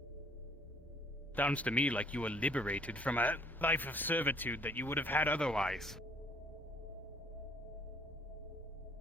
Sounds to me like you were liberated from a life of servitude that you would have had otherwise.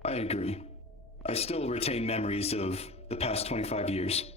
I agree. I still retain memories of the past 25 years.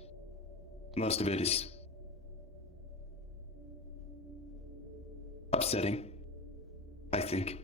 Most of it is upsetting, I think.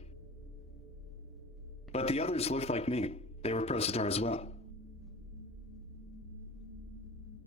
But the others looked like me. They were Procitar as well.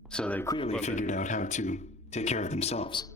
So they clearly figured out how to take care of themselves.